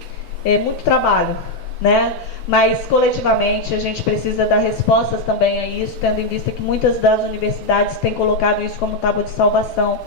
É muito trabalho, né? Mas coletivamente a gente precisa dar respostas também a isso, tendo em vista que muitas das universidades têm colocado isso como tábua de salvação.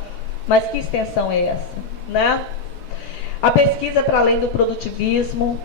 Mas que extensão é essa, né? A pesquisa para além do produtivismo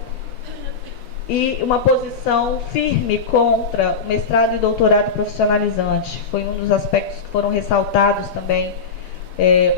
e uma posição firme contra o mestrado e doutorado profissionalizante. Foi um dos aspectos que foram ressaltados também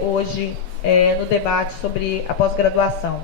hoje no debate sobre a pós-graduação.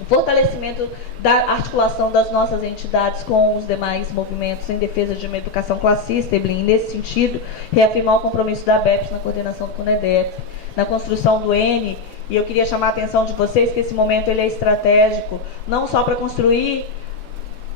O fortalecimento da articulação das nossas entidades com os demais movimentos em defesa de uma educação classista, Evelyn. Nesse sentido, reafirmar o compromisso da ABEPS na coordenação do CONEDEP, na construção do N, e eu queria chamar a atenção de vocês que esse momento ele é estratégico, não só para construir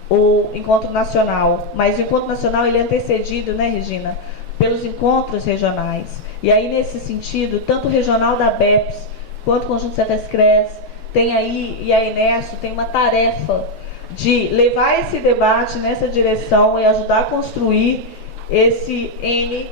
o Encontro Nacional, mas o Encontro Nacional ele é antecedido, né, Regina, pelos encontros regionais. E aí, nesse sentido, tanto o regional da ABEPS, quanto o Conjunto Cefes-Cres, tem aí, e a Enerso tem uma tarefa de levar esse debate nessa direção e ajudar a construir esse N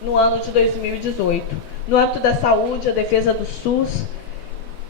no ano de 2018. No âmbito da saúde, a defesa do SUS,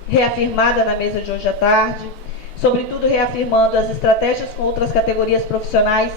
reafirmada na mesa de hoje à tarde, sobretudo reafirmando as estratégias com outras categorias profissionais,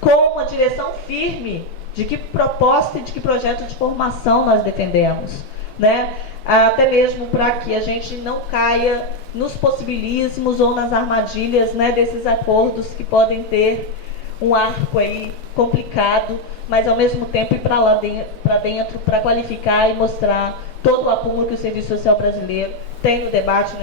com uma direção firme de que proposta e de que projeto de formação nós defendemos, né? Até mesmo para que a gente não caia nos possibilismos ou nas armadilhas, né, desses acordos que podem ter um arco aí complicado, mas ao mesmo tempo ir para lá para dentro, para qualificar e mostrar todo o acúmulo que o Serviço Social Brasileiro tem no debate, no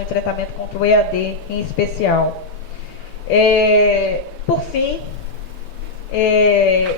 enfrentamento contra o EAD em especial. Por fim,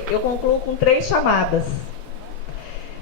eu concluo com 3 chamadas.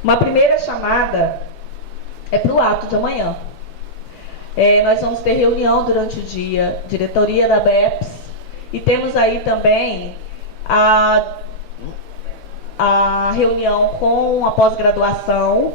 Uma primeira chamada é para o ato de amanhã. Nós vamos ter reunião durante o dia, diretoria da ABEPS, e temos aí também a reunião com a pós-graduação.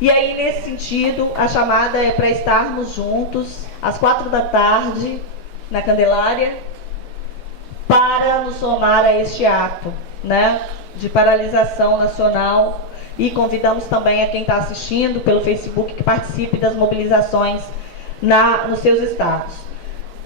E aí, nesse sentido, a chamada é para estarmos juntos às 4 da tarde, na Candelária, para nos somar a este ato, né, de paralisação nacional. E convidamos também a quem está assistindo pelo Facebook que participe das mobilizações nos seus estados.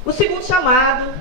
O segundo chamado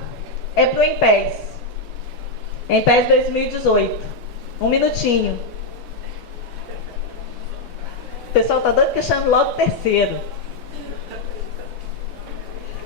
é para o EMPES. EMPES 2018. Um minutinho. O pessoal está doido que eu chamo logo o terceiro.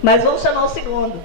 Mas vamos chamar o segundo.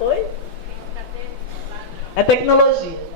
Oi? É tecnologia.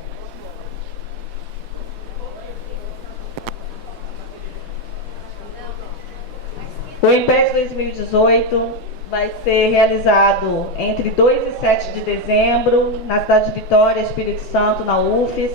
O EMPES 2018 vai ser realizado entre 2 e 7 de dezembro, na cidade de Vitória, Espírito Santo, na UFES.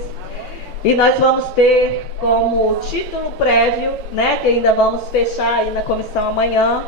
E nós vamos ter como título prévio, né, que ainda vamos fechar aí na comissão amanhã,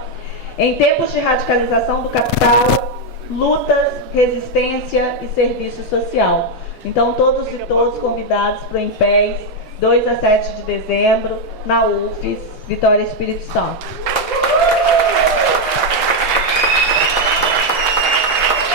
em tempos de radicalização do capital, lutas, resistência e serviço social. Então, todos e todos convidados para o EMPES, 2 a 7 de dezembro, na UFES, Vitória, Espírito Santo.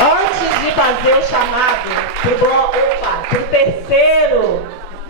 Antes de fazer o chamado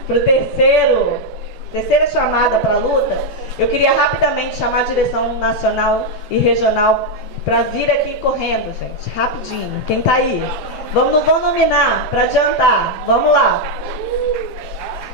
para terceira chamada para a luta, eu queria rapidamente chamar a direção nacional e regional para vir aqui correndo, gente, rapidinho. Quem está aí? Não vamos nominar, para adiantar. Vamos lá.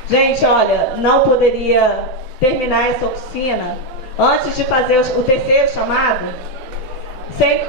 Gente, olha, não poderia terminar essa oficina antes de fazer o terceiro chamado sem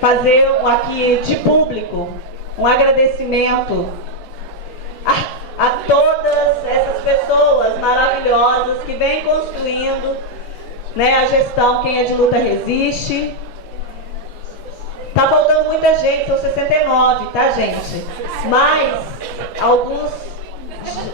fazer aqui de público um agradecimento a todas essas pessoas maravilhosas que vêm construindo, né, a gestão Quem é de Luta Resiste. Tá faltando muita gente, são 69, tá, gente? Mas alguns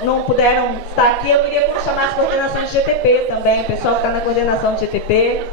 não puderam estar aqui. Eu queria chamar as coordenações de GTP também, o pessoal que está na coordenação de GTP.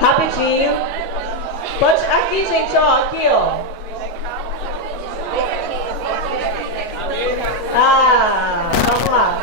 Rapidinho. Pode, aqui, gente, ó, aqui, ó. Vamos lá.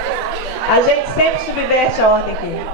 fecha a ordem aqui.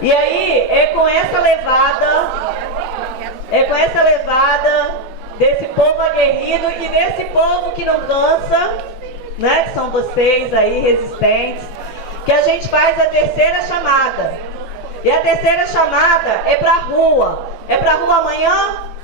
E aí, é com essa levada desse povo aguerrido e desse povo que não cansa, né, que são vocês aí, resistentes, que a gente faz a terceira chamada. E a terceira chamada é pra rua. É pra rua amanhã?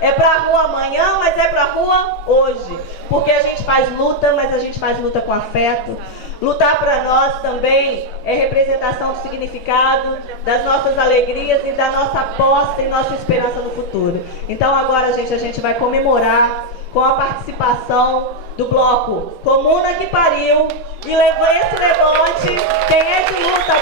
É pra rua amanhã, mas é pra rua hoje. Porque a gente faz luta, mas a gente faz luta com afeto. Lutar para nós também é representação do significado, das nossas alegrias e da nossa aposta e nossa esperança no futuro. Então agora, gente, a gente vai comemorar com a participação do bloco Comuna que Pariu e levou esse levante. Quem é de luta,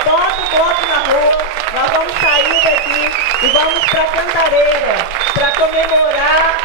bota o bloco na rua. Nós vamos sair daqui e vamos para Cantareira para comemorar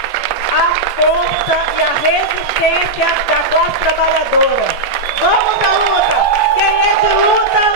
a força e a resistência da classe trabalhadora. Vamos à luta! Quem é de luta,